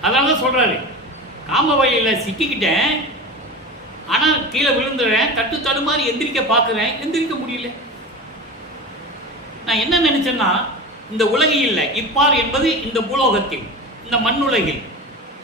அதனால தான் சொல்றாரு, காம வலையில் சிக்கிக்கிட்டேன், ஆனால் கீழே விழுந்துடுறேன், தட்டு தடுமாறி எந்திரிக்க பார்க்குறேன், எந்திரிக்க முடியல. நான் என்ன நினைச்சேன்னா, இந்த உலகில் இப்பார் என்பது இந்த பூலோகத்தில், இந்த மண்ணுலகில்,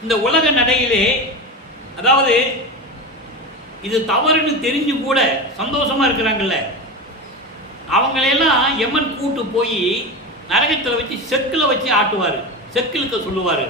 இந்த உலக நடையிலே, அதாவது இது தவறுன்னு தெரிஞ்சு கூட சந்தோஷமா இருக்கிறாங்கல்ல, அவங்களையெல்லாம் யமன் கூட்டு போய் நரகத்தில் வச்சு செக்கில் வச்சு ஆட்டுவார், செக்கிலுக்க சொல்லுவார்.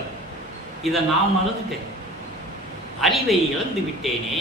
இதை நான் மறந்துட்டேன், அறிவை இழந்து விட்டேனே.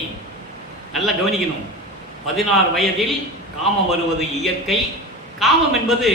நல்லா கவனிக்கணும். 16 வயதில் காமம் வருவது இயற்கை. காமம் என்பது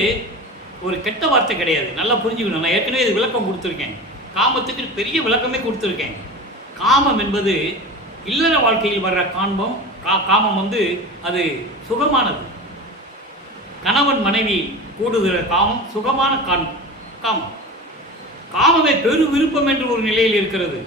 ஒரு கெட்ட வார்த்தை கிடையாது, நல்லா புரிஞ்சுக்கணும். நான் ஏற்கனவே இது விளக்கம் கொடுத்துருக்கேன், காமத்துக்கு பெரிய விளக்கமே கொடுத்துருக்கேன். காமம் என்பது இல்லற வாழ்க்கையில் வர்ற காமம் அது சுகமானது. கணவன் மனைவி கூடுகிற காமம் சுகமான காமம். காமமே பெரு விருப்பம் என்று ஒரு நிலையில் இருக்கிறது.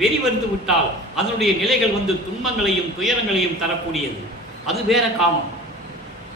வெறி வந்து விட்டால் அதனுடைய நிலைகள் துன்பங்களையும் துயரங்களையும் தரக்கூடியது. அது வேற காமம்.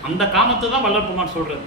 அந்த காமத்தை தான் வள்ளற்பெருமான் சொல்றது.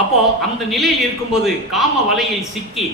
அப்போ அந்த நிலையில் இருக்கும்போது காம வலையில் சிக்கி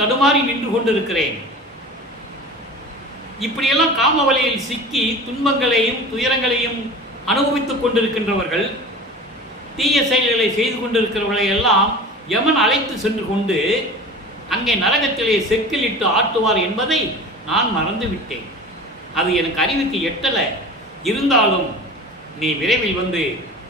தடுமாறி நின்று கொண்டிருக்கிறேன். இப்படியெல்லாம் காம வலையில் சிக்கி துன்பங்களையும் துயரங்களையும் அனுபவித்துக் கொண்டிருக்கின்றவர்கள், தீய செயல்களை செய்து கொண்டிருக்கிறவர்களை எல்லாம் யமன் அழைத்து சென்று கொண்டு அங்கே நரகத்திலே செக்கிலிட்டு ஆட்டுவார் என்பதை நான் மறந்து விட்டேன். அது எனக்கு அறிவுக்கு எட்டலை. இருந்தாலும் நீ விரைவில்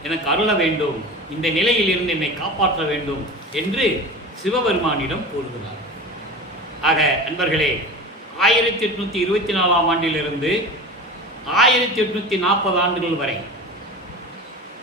எனக்கு அருள வேண்டும், இந்த நிலையில் இருந்து என்னை காப்பாற்ற வேண்டும் என்று சிவபெருமானிடம் கூறுகிறார். ஆக அன்பர்களே, 1824ஆம் ஆண்டிலிருந்து 1840 ஆண்டுகள் வரை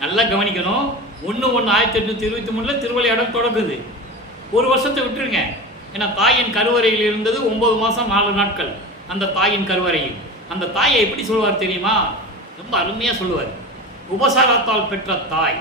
நல்லா கவனிக்கணும். 1/1/1823 திருவிளையாடல் தொடங்குது. ஒரு வருஷத்தை விட்டுருங்க. ஏன்னா தாயின் கருவறையில் இருந்தது 9 மாதம் 4 நாட்கள். அந்த தாயின் கருவறையில் அந்த தாயை எப்படி சொல்லுவார் தெரியுமா? ரொம்ப அருமையாக சொல்லுவார். உபசாரத்தால் பெற்ற தாய்.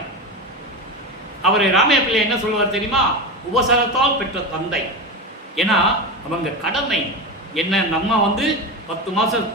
அவரை ராமையா பிள்ளை என்ன சொல்லுவார் தெரியுமா? உபசாரத்தால் பெற்ற தந்தை. ஏன்னா அவங்க கடமை என்ன, நம்ம 10 மாதம்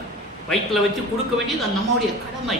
வயிற்றில் வச்சு கொடுக்க வேண்டியது அந்த நம்மளுடைய கடமை.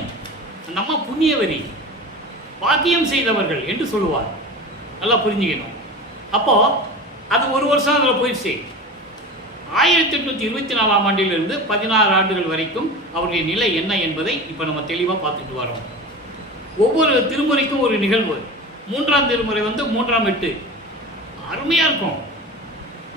அந்த அம்மா புண்ணியவரி, பாக்கியம் செய்தவர்கள் என்று சொல்லுவார். நல்லா புரிஞ்சுக்கணும். அப்போது அது ஒரு வருஷம் அதில் போயிடுச்சு. 1824ஆம் ஆண்டிலிருந்து 16 ஆண்டுகள் வரைக்கும் அவருடைய நிலை என்ன என்பதை இப்போ நம்ம தெளிவாக பார்த்துட்டு வரோம். ஒவ்வொரு திருமுறைக்கும் ஒரு நிகழ்வு. 3ஆம் திருமுறை 3ஆம் எட்டு அருமையாக இருக்கும்.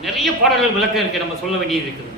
நிறைய பாடல்கள் விளக்கம் இருக்குது, நம்ம சொல்ல வேண்டியது இருக்குது.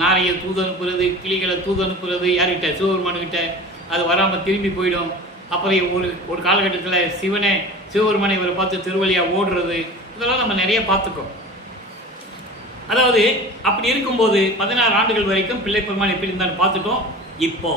நாரையை தூது அனுப்புறது, கிளிகளை தூது அனுப்புறது, யார்கிட்ட? சிவபெருமானுக்கிட்ட. அது வராமல் திரும்பி போயிடும். அப்புறம் ஒரு காலகட்டத்தில் சிவபெருமானை இவரை பார்த்து திருவள்ளியாக ஓடுறது, இதெல்லாம் நம்ம நிறைய பார்த்துக்கோம். அதாவது அப்படி இருக்கும்போது 16 ஆண்டுகள் வரைக்கும் பிள்ளை பெருமான் எப்படி இருந்தாலும் பார்த்துட்டோம். இப்போ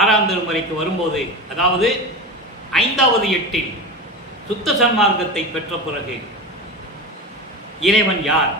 6ஆம் திருமுறைக்கு வரும்போது, அதாவது 5வது எட்டில் சுத்த சன்மார்க்கத்தை பெற்ற பிறகு இறைவன் யார்,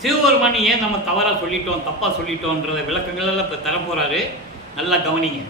சிவபெருமான் ஏன் நம்ம தவறாக சொல்லிட்டோம், தப்பாக சொல்லிட்டோன்றத விளக்கங்கள் எல்லாம் இப்போ தரப்போகிறாரு. நல்லா கவனிங்க.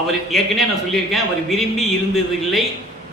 அவர் ஏற்கனவே நான் சொல்லியிருக்கேன், அவர் விரும்பி இருந்தது இல்லை,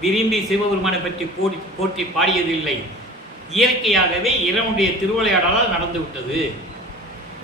விரும்பி சிவபெருமானை பற்றி போற்றி பாடியதில்லை. இயற்கையாகவே இறைவனுடைய திருவிளையாடலால் நடந்து விட்டது.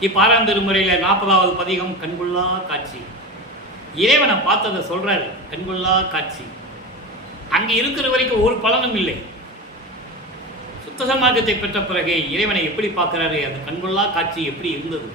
இப்போ 6ஆம் திருமுறையில் 40வது பதிகம் கண்கொள்ளா காட்சி. இறைவனை பார்த்ததை சொல்கிறார், கண்கொள்ளா காட்சி. அங்கே இருக்கிற வரைக்கும் ஒரு பலனும் இல்லை. சுத்த சன்மார்க்கத்தை பெற்ற பிறகு இறைவனை எப்படி பார்க்குறாரு, அந்த கண்கொள்ளா காட்சி எப்படி இருந்தது,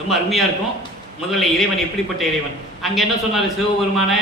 ரொம்ப அருமையாக இருக்கும். முதல்ல இறைவன் எப்படிப்பட்ட இறைவன்? அங்கே என்ன சொன்னார்? சிவபெருமான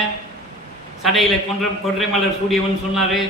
சடையில் கொன்றை மலர் சூடியவன் சொன்னார்,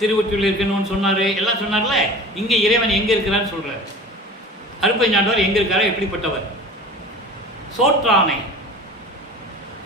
திருவொற்றியில் இருக்கணும்னு சொன்னார், எல்லாம் சொன்னார்ல. இங்கே இறைவன் எங்கே இருக்கிறான்னு சொல்கிறார். அருப்பஞ்சாண்டவர் எங்கே இருக்காரோ, எப்படிப்பட்டவர்? சோற்றானை,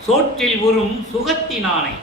சோற்றில் உறும் சுகத்தினானை.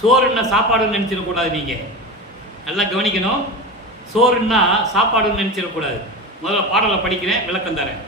சோறுன்னா சாப்பாடுன்னு நினச்சிடக்கூடாது. நீங்கள் நல்லா கவனிக்கணும். சோறுன்னா சாப்பாடுன்னு நினச்சிடக்கூடாது. முதல்ல பாடலை படிக்கிறேன், விளக்கம் தரேன்.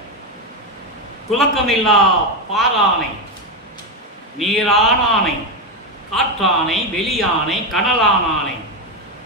துலக்கமில்லா பாரானை, நீரானானை, காற்றானை, வெளியானை, கனலானானை,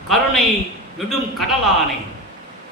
கருணை நெடும் கடலானை,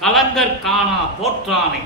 கலங்கர் காணா தோற்றானை.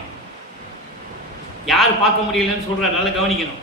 யார் பார்க்க முடியலன்னு சொல்ற, நல்லா கவனிக்கணும்.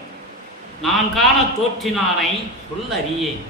நான் காண தோற்றினானை சொல்லறியேன்,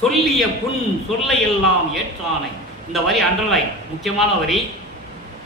சொல்லிய புண் சொல்லையெல்லாம் ஏற்றானை. இந்த வரி அண்டர்லைன், முக்கியமான வரி,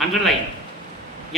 அண்டர்லைன்.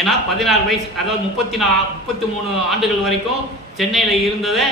ஏன்னா 16 வயசு, அதாவது 33 ஆண்டுகள் வரைக்கும் சென்னையில் இருந்ததை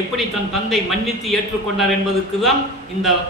எப்படி தன் தந்தை மன்னித்து ஏற்றுக்கொண்டார் என்பதுக்கு தான்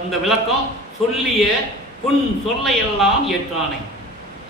இந்த விளக்கம். சொல்லிய புண் சொல்லையெல்லாம் ஏற்றானை,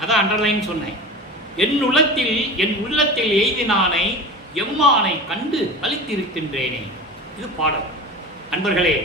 அதான் அண்டர்லைன் சொன்னேன். என் உள்ளத்தில் எய்தினானை எம்மானை கண்டு அளித்திருக்கின்றேனே. இது பாடல். அன்பர்களே,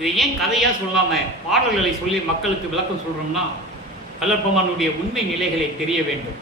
இதை ஏன் கதையாக சொல்லாமல் பாடல்களை சொல்லி மக்களுக்கு விளக்கம் சொல்கிறோம்னா, வல்லற்பெருமானுடைய உண்மை நிலைகளை தெரிய வேண்டும்.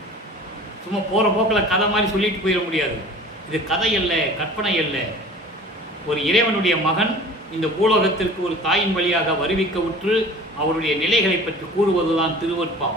சும்மா போகிற போக்கில் கதை மாதிரி சொல்லிட்டு போயிட முடியாது. இது கதை அல்ல, கற்பனை அல்ல. ஒரு இறைவனுடைய மகன் இந்த பூலோகத்திற்கு ஒரு தாயின் வழியாக வருவிக்க உற்று அவருடைய நிலைகளை பற்றி கூறுவதுதான் திருவருட்பா.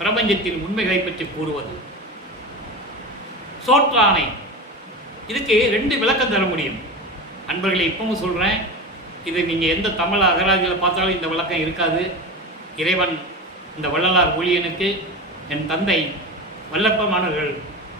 பிரபஞ்சத்தின் உண்மைகளை பற்றி கூறுவது. சோற்றானை, இதுக்கு 2 விளக்கம் தர முடியும். அன்பர்களை இப்பவும் சொல்கிறேன், இது நீங்கள் எந்த தமிழ் அகராதியில் பார்த்தாலும் இந்த விளக்கம் இருக்காது. இறைவன் இந்த வள்ளலார் ஊழியனுக்கு என் தந்தை வல்லற்பெருமானவர்கள்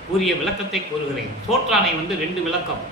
கூறிய விளக்கத்தை கூறுகிறேன். சோற்றானை 2 விளக்கம்.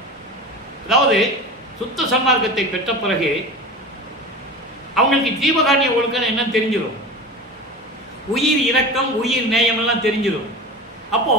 அதாவது சுத்த சன்மார்க்கத்தை பெற்ற பிறகு அவங்களுக்கு ஜீவகாரிய ஒழுக்கம் என்னன்னு தெரிஞ்சிடும். உயிர் இரக்கம், உயிர் நேயம் எல்லாம் தெரிஞ்சிடும். அப்போ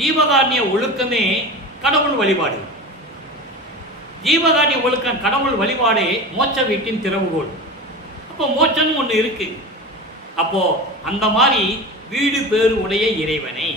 ஜீவகாரிய ஒழுக்கமே கடவுள் வழிபாடு. ஜீவகாரிய ஒழுக்கம் கடவுள் வழிபாடே மோட்ச வீட்டின் திறவுகோல். அப்போ மோட்சம்னு ஒன்று இருக்கு. அப்போ அந்த மாதிரி வீடு பேறு உடைய இறைவனை,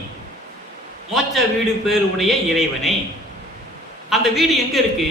மோட்ச வீடு பேறு உடைய இறைவனை, அந்த வீடு எங்க இருக்கு?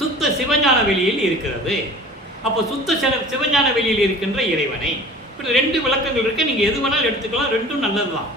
சுத்த சிவஞான வெளியில் இருக்கிறது. அப்போ சுத்த சிவஞான வெளியில் இருக்கின்ற இறைவனை. இப்படி 2 விளக்கங்கள் இருக்கு. நீங்க எது வேணாலும் எடுத்துக்கலாம், 2ம் நல்லதுதான்.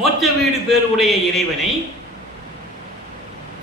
மோட்ச வீடு பேறு உடைய இறைவனை,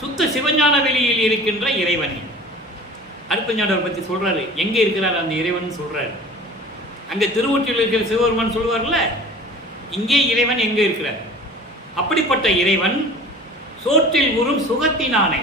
சுத்த சிவஞான வெளியில் இருக்கின்ற இறைவனை. அருட்பெருஞ்சாண்டவர் பற்றி சொல்றாரு. எங்க இருக்கிறார் அந்த இறைவன் சொல்றாரு. அங்க திருவொற்றியில் இருக்கிற சிவபெருமான் சொல்லுவார்ல, இங்கே இறைவன் எங்க இருக்கிறார்? அப்படிப்பட்ட இறைவன் சோற்றில் உறும் சுகத்தினானே,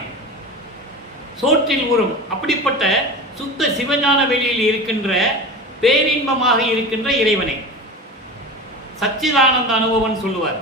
சோற்றில் உறும் அப்படிப்பட்ட சுத்த சிவஞான வெளியில் இருக்கின்ற பேரின்பமாக இருக்கின்ற இறைவனை சச்சிதானந்த அனுபவம் சொல்லுவார்.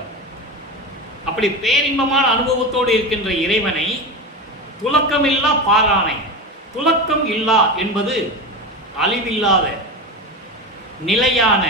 அப்படி பேரின்பமான அனுபவத்தோடு இருக்கின்ற இறைவனை துலக்கமில்லா பாரானை, துலக்கம் இல்லா என்பது அழிவில்லாத நிலையான,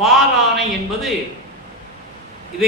பாரானை என்பது இது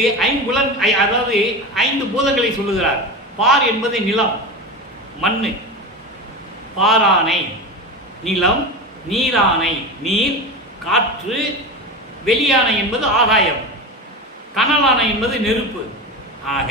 அதாவது 5 பூதங்களை சொல்லுகிறார். பார் என்பது நிலம், மண்ணு. பாரானை நிலம், நீரானை நீர், காற்று, வெளியானை என்பது ஆகாயம், கனலானை என்பது நெருப்பு. ஆக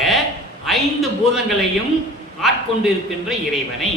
5 பூதங்களையும் ஆட்கொண்டு இருக்கின்ற இறைவனை,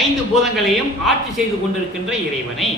5 பூதங்களையும் ஆட்சி செய்து கொண்டிருக்கின்ற இறைவனை,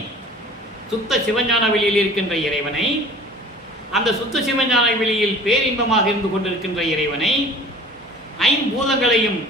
சுத்த சிவஞான வெளியில் இருக்கின்ற இறைவனை, அந்த சுத்த சிவஞான வெளியில் பேரின்பமாக இருந்து கொண்டிருக்கின்ற இறைவனை, 5 பூதங்களையும்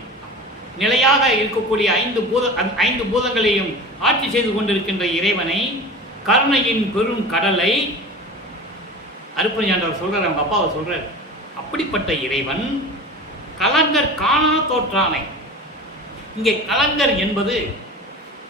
நிலையாக இருக்கக்கூடிய 5 பூதங்களையும் ஆட்சி செய்து கொண்டிருக்கின்ற இறைவனை, கருணையின் பெரும் கடலை அருட்பெருஞ்சாண்டவர் சொல்றார். அவங்க அப்பாவை சொல்றார். அப்படிப்பட்ட இறைவன் கலங்கர் காணா தோற்றானை. இங்கே கலங்கர் என்பது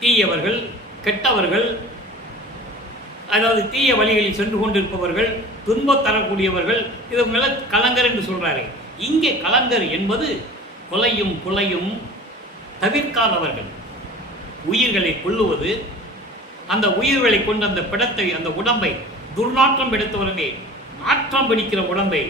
தீயவர்கள், கெட்டவர்கள், அதாவது தீய வழிகளில் சென்று கொண்டிருப்பவர்கள், துன்பம் தரக்கூடியவர்கள், இவங்கள கலங்கர் என்று சொல்றாரு. இங்கே கலங்கர் என்பது கொலையும் புலையும் தவிர்க்காதவர்கள், உயிர்களை கொல்லுவது, அந்த உயிர்களை கொண்டு அந்த பிடத்தை, அந்த உடம்பை துர்நாற்றம் எடுத்தவர்கள், நாற்றம் பிடிக்கிற உடம்பை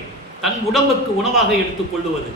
தன் உடம்புக்கு உணவாக எடுத்துக் கொள்ளுவது,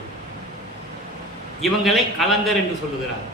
இவங்களை கலங்கர் என்று சொல்லுகிறார்.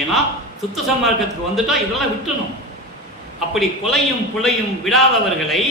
ஏன்னா சுத்த சன்மார்க்கத்துக்கு வந்துட்டா இதெல்லாம் விட்டணும். அப்படி கொலையும் புலையும் விடாதவர்களை,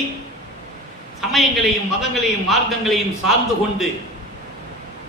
சமயங்களையும் மதங்களையும் மார்க்கங்களையும் சார்ந்து கொண்டு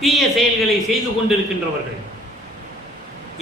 தீய செயல்களை செய்து கொண்டிருக்கின்றவர்கள்,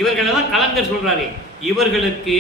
இவர்களை தான் கலங்கர் சொல்றாரு. இவர்களுக்கு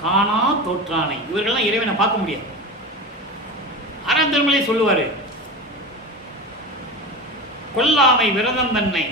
காணா தோற்றானை, இவர்கள்லாம் இறைவனை பார்க்க முடியாது. ஆறாம் திருமலை சொல்லுவாரு, கொல்லாமை விரதம் தன்னை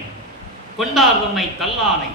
கொண்டார் தன்னை தல்லானை,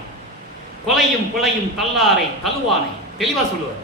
கொலையும் புலையும் தல்லாரை தள்ளுவானை. தெளிவா சொல்லுவார்.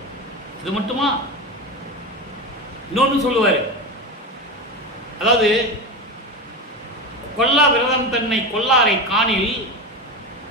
இது மட்டுமா? இன்னொன்று சொல்லுவார். அதாவது கொல்லா விரதம் தன்னை கொல்லாரை காணில்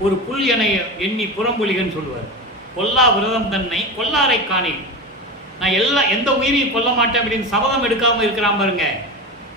ஒரு புல் என எண்ணி புறம்புலிகன்னு சொல்லுவார். கொல்லா விரதம் தன்னை கொல்லாரை காணில், நான் எந்த உயிரையும் கொல்ல மாட்டேன் அப்படின்னு சபதம் எடுக்காம இருக்கிறான் பாருங்க,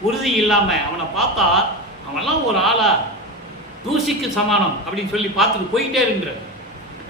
உறுதி இல்லாம, அவனை பார்த்தா அவன்லாம் ஒரு ஆளா, தூசிக்கு சமானம் அப்படின்னு சொல்லி பார்த்துட்டு போயிட்டே இருக்கின்ற.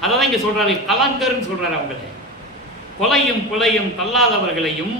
அதை தான் இங்கே சொல்றாரு, கலங்கர்ன்னு சொல்றாரு. அவங்கள கொலையும் புலையும் தள்ளாதவர்களையும்,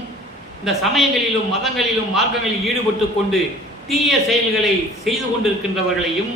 இந்த சமயங்களிலும் மதங்களிலும் மார்க்கங்களில் ஈடுபட்டு கொண்டு தீய செயல்களை செய்து கொண்டிருக்கின்றவர்களையும்,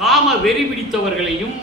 காம வெறி பிடித்தவர்களையும்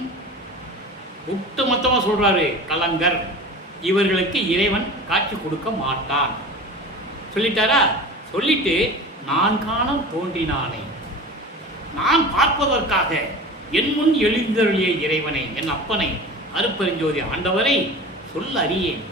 ஒட்டுமொத்தமாக சொல்றாரு கலங்கர். இவர்களுக்கு இறைவன் காட்சி கொடுக்க மாட்டான் சொல்லிட்டாரா? சொல்லிட்டு நான் காண தோன்றினானே, நான் பார்ப்பதற்காக என் முன் எழுந்தருளிய இறைவனை, என் அப்பனை அருட்பெருஞ்சோதி ஆண்டவரை சொல்ல அறியேன்.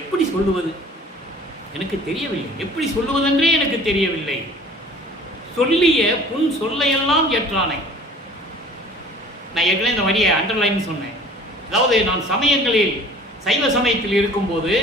எப்படி சொல்லுவது எனக்கு தெரியவில்லை, எப்படி சொல்லுவதென்றே எனக்கு தெரியவில்லை. சொல்லிய புன் சொல்லையெல்லாம் ஏற்றானை. நான் ஏற்கனவே இந்த வரியை அண்டர்லைன் சொன்னேன். அதாவது நான் சமயங்களில் சைவ சமயத்தில் இருக்கும்போது,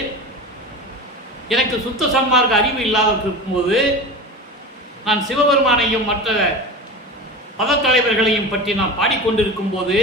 எனக்கு சுத்த சன்மார்க்க அறிவு இல்லாத இருக்கும்போது, நான் சிவபெருமானையும் மற்ற பதத்தலைவர்களையும் பற்றி நான் பாடிக்கொண்டிருக்கும் போது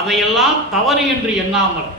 அதையெல்லாம் தவறு என்று எண்ணாமல்,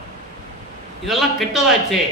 இதெல்லாம் கெட்டதாச்சே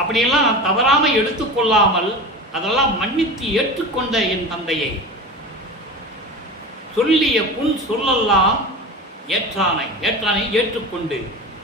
அப்படியெல்லாம் நான் தவறாமல் எடுத்துக்கொள்ளாமல் அதெல்லாம் மன்னித்து ஏற்றுக்கொண்ட என் தந்தையை சொல்லிய புன் சொல்லெல்லாம் ஏற்றானை ஏற்றுக்கொண்டு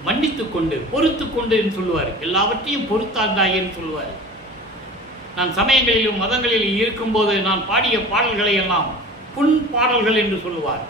மன்னித்து கொண்டு பொறுத்து கொண்டு என்று சொல்லுவார். எல்லாவற்றையும் பொறுத்தாண்டாயேன்னு சொல்லுவார். நான் சமயங்களிலும் மதங்களிலும் இருக்கும்போது நான் பாடிய பாடல்களை எல்லாம் புன் பாடல்கள் என்று சொல்லுவார்.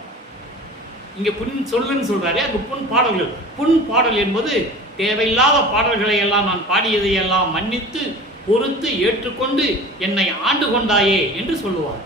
இங்கே புன் சொல்லுன்னு சொல்றாரு, அங்கு புன் பாடல்கள். புன் பாடல் என்பது தேவையில்லாத பாடல்களை எல்லாம் நான் பாடியதை எல்லாம் மன்னித்து பொறுத்து ஏற்றுக்கொண்டு என்னை ஆண்டு கொண்டாயே என்று சொல்லுவார்.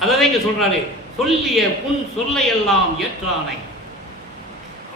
அதான் இங்க சொல்றாரு, சொல்லிய புன் சொல்லையெல்லாம் ஏற்றானை.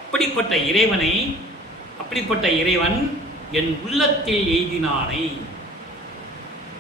அப்படிப்பட்ட இறைவன் என் உள்ளத்தில் எய்தினானை.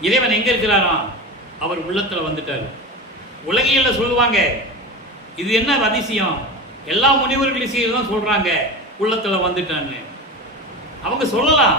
இறைவன் எங்க இருக்கிறாராம்? அவர் உள்ளத்துல வந்துட்டார். உலகியல்ல சொல்லுவாங்க, இது என்ன அதிசயம், எல்லா முனிவர்கள் தான் சொல்றாங்க உள்ளத்துல வந்துட்டான்னு. அவங்க சொல்லலாம்,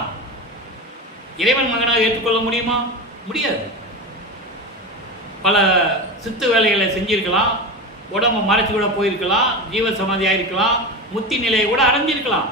இறைவன் மகனாக ஏற்றுக்கொள்ள முடியுமா? முடியாது. பல சித்து வேலைகளை செஞ்சிருக்கலாம், உடம்பை மறைச்சு கூட போயிருக்கலாம், ஜீவ சமாதியாக இருக்கலாம், முத்தி நிலையை கூட அடைஞ்சிருக்கலாம்.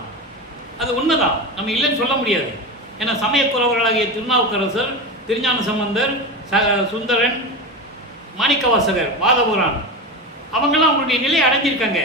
அது உண்மைதான், நம்ம இல்லைன்னு சொல்ல முடியாது. ஏன்னா சமயக்குறவர்களாகிய திருநாவுக்கரசர், திருஞான சம்பந்தர், சுந்தரன், மாணிக்கவாசகர், வாதபுரான், அவங்கெல்லாம் அவங்களுடைய நிலையை அடைஞ்சிருக்காங்க.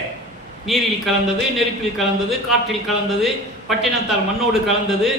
நீரில் கலந்தது, நெருப்பில் கலந்தது, காற்றில் கலந்தது, பட்டினத்தால் மண்ணோடு கலந்தது,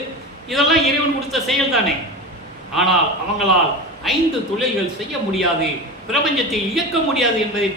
இதெல்லாம் இறைவன் கொடுத்த செயல் தானே. ஆனால் அவங்களால் 5 தொழில்கள் செய்ய முடியாது, பிரபஞ்சத்தை இயக்க முடியாது என்பதை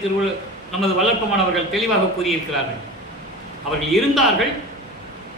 நமது வல்லற்பமானவர்கள் தெளிவாக கூறியிருக்கிறார்கள். அவர்கள் இருந்தார்கள்,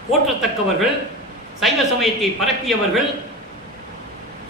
போற்றத்தக்கவர்கள், சைவ சமயத்தை பரப்பியவர்கள்,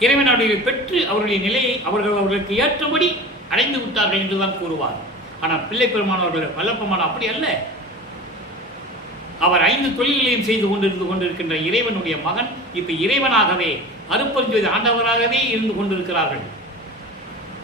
இறைவனுடைய பெற்று அவர்களுடைய நிலையை அவர்களுக்கு ஏற்றபடி அடைந்து விட்டார்கள் என்றுதான் கூறுவார். ஆனால் பிள்ளை பெருமானவர்கள் வல்லப்பமான அப்படி அல்ல. அவர் 5 தொழில்களையும் செய்து கொண்டிருக்கின்ற இறைவனுடைய மகன் இப்ப இறைவனாகவே அருட்பெருஞ்சோதி ஆண்டவராகவே இருந்து கொண்டிருக்கிறார்கள்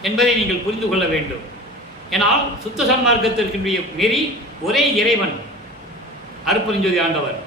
என்பதை நீங்கள் புரிந்து கொள்ள வேண்டும். ஏனால் சுத்த சன்மார்க்கத்திற்குரிய நெறி ஒரே இறைவன் அருட்பெருஞ்சோதி ஆண்டவர்.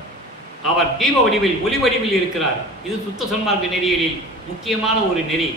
அவர் தீப வடிவில் ஒளி வடிவில் இருக்கிறார். இது சுத்த சன்மார்க்க நெறிகளில் முக்கியமான ஒரு நெறி.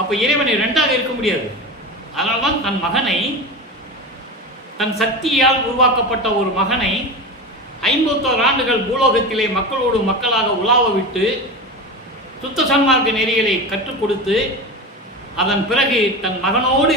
அப்போ இறைவனை 2ஆக இருக்க முடியாது. அதனால்தான் தன் மகனை, தன் சக்தியால் உருவாக்கப்பட்ட ஒரு மகனை 51 ஆண்டுகள் பூலோகத்திலே மக்களோடு மக்களாக உலாவ விட்டு சுத்த சன்மார்க்க நெறிகளை கற்றுக் கொடுத்து அதன் பிறகு தன் மகனோடு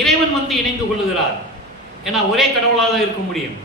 இறைவன் வந்து இணைந்து கொள்ளுகிறார். ஏன்னா ஒரே கடவுளாக தான் இருக்க முடியும்.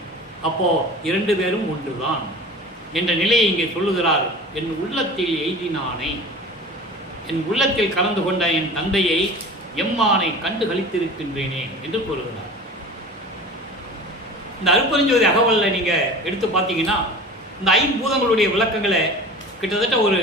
அப்போ 2 பேரும் ஒன்றுதான் என்ற நிலையை இங்கே சொல்லுகிறார். என் உள்ளத்தில் எய்தினானை, என் உள்ளத்தில் கலந்து கொண்ட என் தந்தையை எம்மானை கண்டு கழித்திருக்கின்றேனே என்று கூறுகிறார். இந்த அருட்பெருஞ்சோதி அகவல்ல நீங்க எடுத்து பார்த்தீங்கன்னா இந்த 5 பூதங்களுடைய விளக்கங்களை கிட்டத்தட்ட ஒரு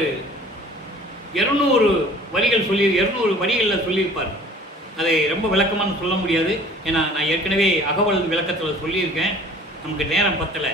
200 வரிகள் 200 வரிகளில் சொல்லியிருப்பார். அதை ரொம்ப விளக்கமாக சொல்ல முடியாது. ஏன்னா நான் ஏற்கனவே அகவல் விளக்கத்தில் சொல்லியிருக்கேன், நமக்கு நேரம் பத்தலை.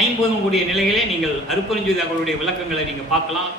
50 நிலைகளே நீங்கள் அருட்பெருஞ்சோதி அகவலுடைய விளக்கங்களை நீங்கள் பார்க்கலாம்.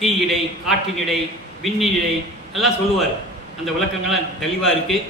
தீயிடை, காற்றினிடை, விண்ணிடை எல்லாம் சொல்லுவார். அந்த விளக்கங்கள்லாம் தெளிவாக இருக்குது.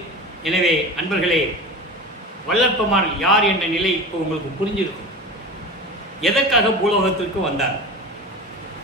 எனவே அன்பர்களே, வல்லற்பமான் யார் என்ற நிலை இப்போ உங்களுக்கு புரிஞ்சிருக்கும். எதற்காக பூலோகத்திற்கு வந்தார்,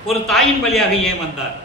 ஒரு தாயின் வழியாக ஏன் வந்தார்,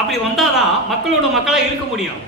அப்படி வந்தாதான் மக்களோட மக்களாக இருக்க முடியும்.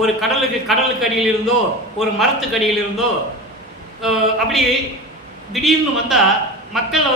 ஒரு கடலுக்கு அடியில் இருந்தோ ஒரு மரத்துக்கு அடியில் இருந்தோ அப்படி திடீர்னு வந்தால் மக்கள்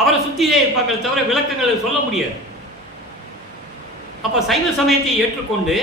அவரை சுற்றியே இருப்பாங்களே தவிர விளக்கங்களை சொல்ல முடியாது. அப்போ சைவ சமயத்தை ஏற்றுக்கொண்டு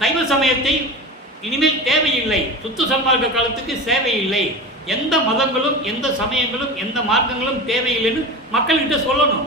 சைவ சமயத்தை இனிமேல் தேவையில்லை, சுத்த சன்மார்க்க காலத்துக்கு சேவையில்லை, எந்த மதங்களும் எந்த சமயங்களும் எந்த மார்க்கங்களும் தேவையில்லைன்னு மக்கள்கிட்ட சொல்லணும்.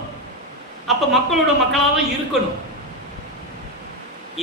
அப்போ மக்களோட மக்களாக இருக்கணும்.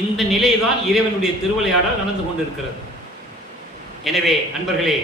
இந்த நிலைதான் இறைவனுடைய திருவிளையாடல் நடந்து கொண்டிருக்கிறது. எனவே அன்பர்களே,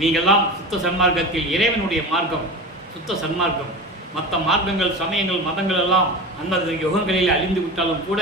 நீங்கள்லாம் சுத்த சன்மார்க்கத்தில் இறைவனுடைய மார்க்கம் சுத்த சன்மார்க்கம். மற்ற மார்க்கங்கள், சமயங்கள், மதங்கள் எல்லாம் அந்தந்த யுகங்களில் அழிந்து விட்டாலும் கூட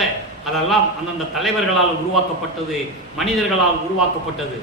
அதெல்லாம் அந்தந்த தலைவர்களால் உருவாக்கப்பட்டது, மனிதர்களால் உருவாக்கப்பட்டது.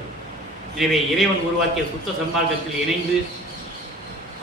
எனவே இறைவன் உருவாக்கிய சுத்த சன்மார்க்கத்தில் இணைந்து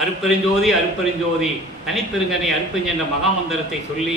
அருட்பெருஞ்சோதி அருட்பெருஞ்சோதி தனிப்பெருங்கனை அருட்பெருஞ் என்ற மகாமந்திரத்தை சொல்லி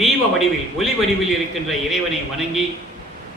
தீப வடிவில் ஒளி வடிவில் இருக்கின்ற இறைவனை வணங்கி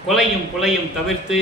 கொலையும் புலையும் தவிர்த்து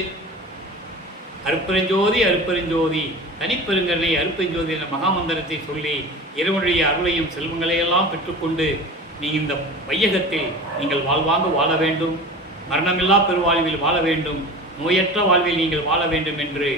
அருட்பெருஞ்சோதி அருட்பெருஞ்சோதி தனிப்பெருங்கனை அருட்பெருஞ்சோதி என்ற மகாமந்திரத்தை சொல்லி இறைவனுடைய அருளையும் செல்வங்களையெல்லாம் பெற்றுக்கொண்டு நீங்கள் இந்த வையகத்தில் நீங்கள் வாழ்வாங்க வாழ வேண்டும், மரணமில்லா பெருவாழ்வில் வாழ வேண்டும், நோயற்ற வாழ்வில் நீங்கள் வாழ வேண்டும் என்று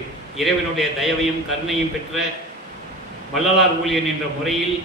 இறைவனுடைய தயவையும் கருணையும் பெற்ற வள்ளலார் ஊழியன் என்ற முறையில்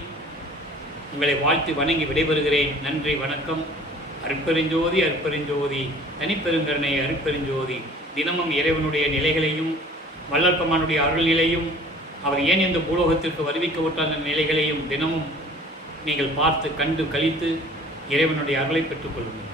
உங்களை வாழ்த்து வணங்கி விடைபெறுகிறேன். நன்றி, வணக்கம். அருட்பெருஞ்சோதி அருட்பெருஞ்சோதி தனிப்பெருங்கருணை அருட்பெருஞ்சோதி. தினமும் இறைவனுடைய நிலைகளையும் வள்ளற்பெருமானுடைய அருள் நிலையும் அவர் ஏன் இந்த பூலோகத்திற்கு வருவிக்கப்பட்ட அந்த நிலைகளையும் தினமும் நீங்கள் பார்த்து கண்டு கழித்து இறைவனுடைய அருளை பெற்றுக்கொள்ளுங்கள்.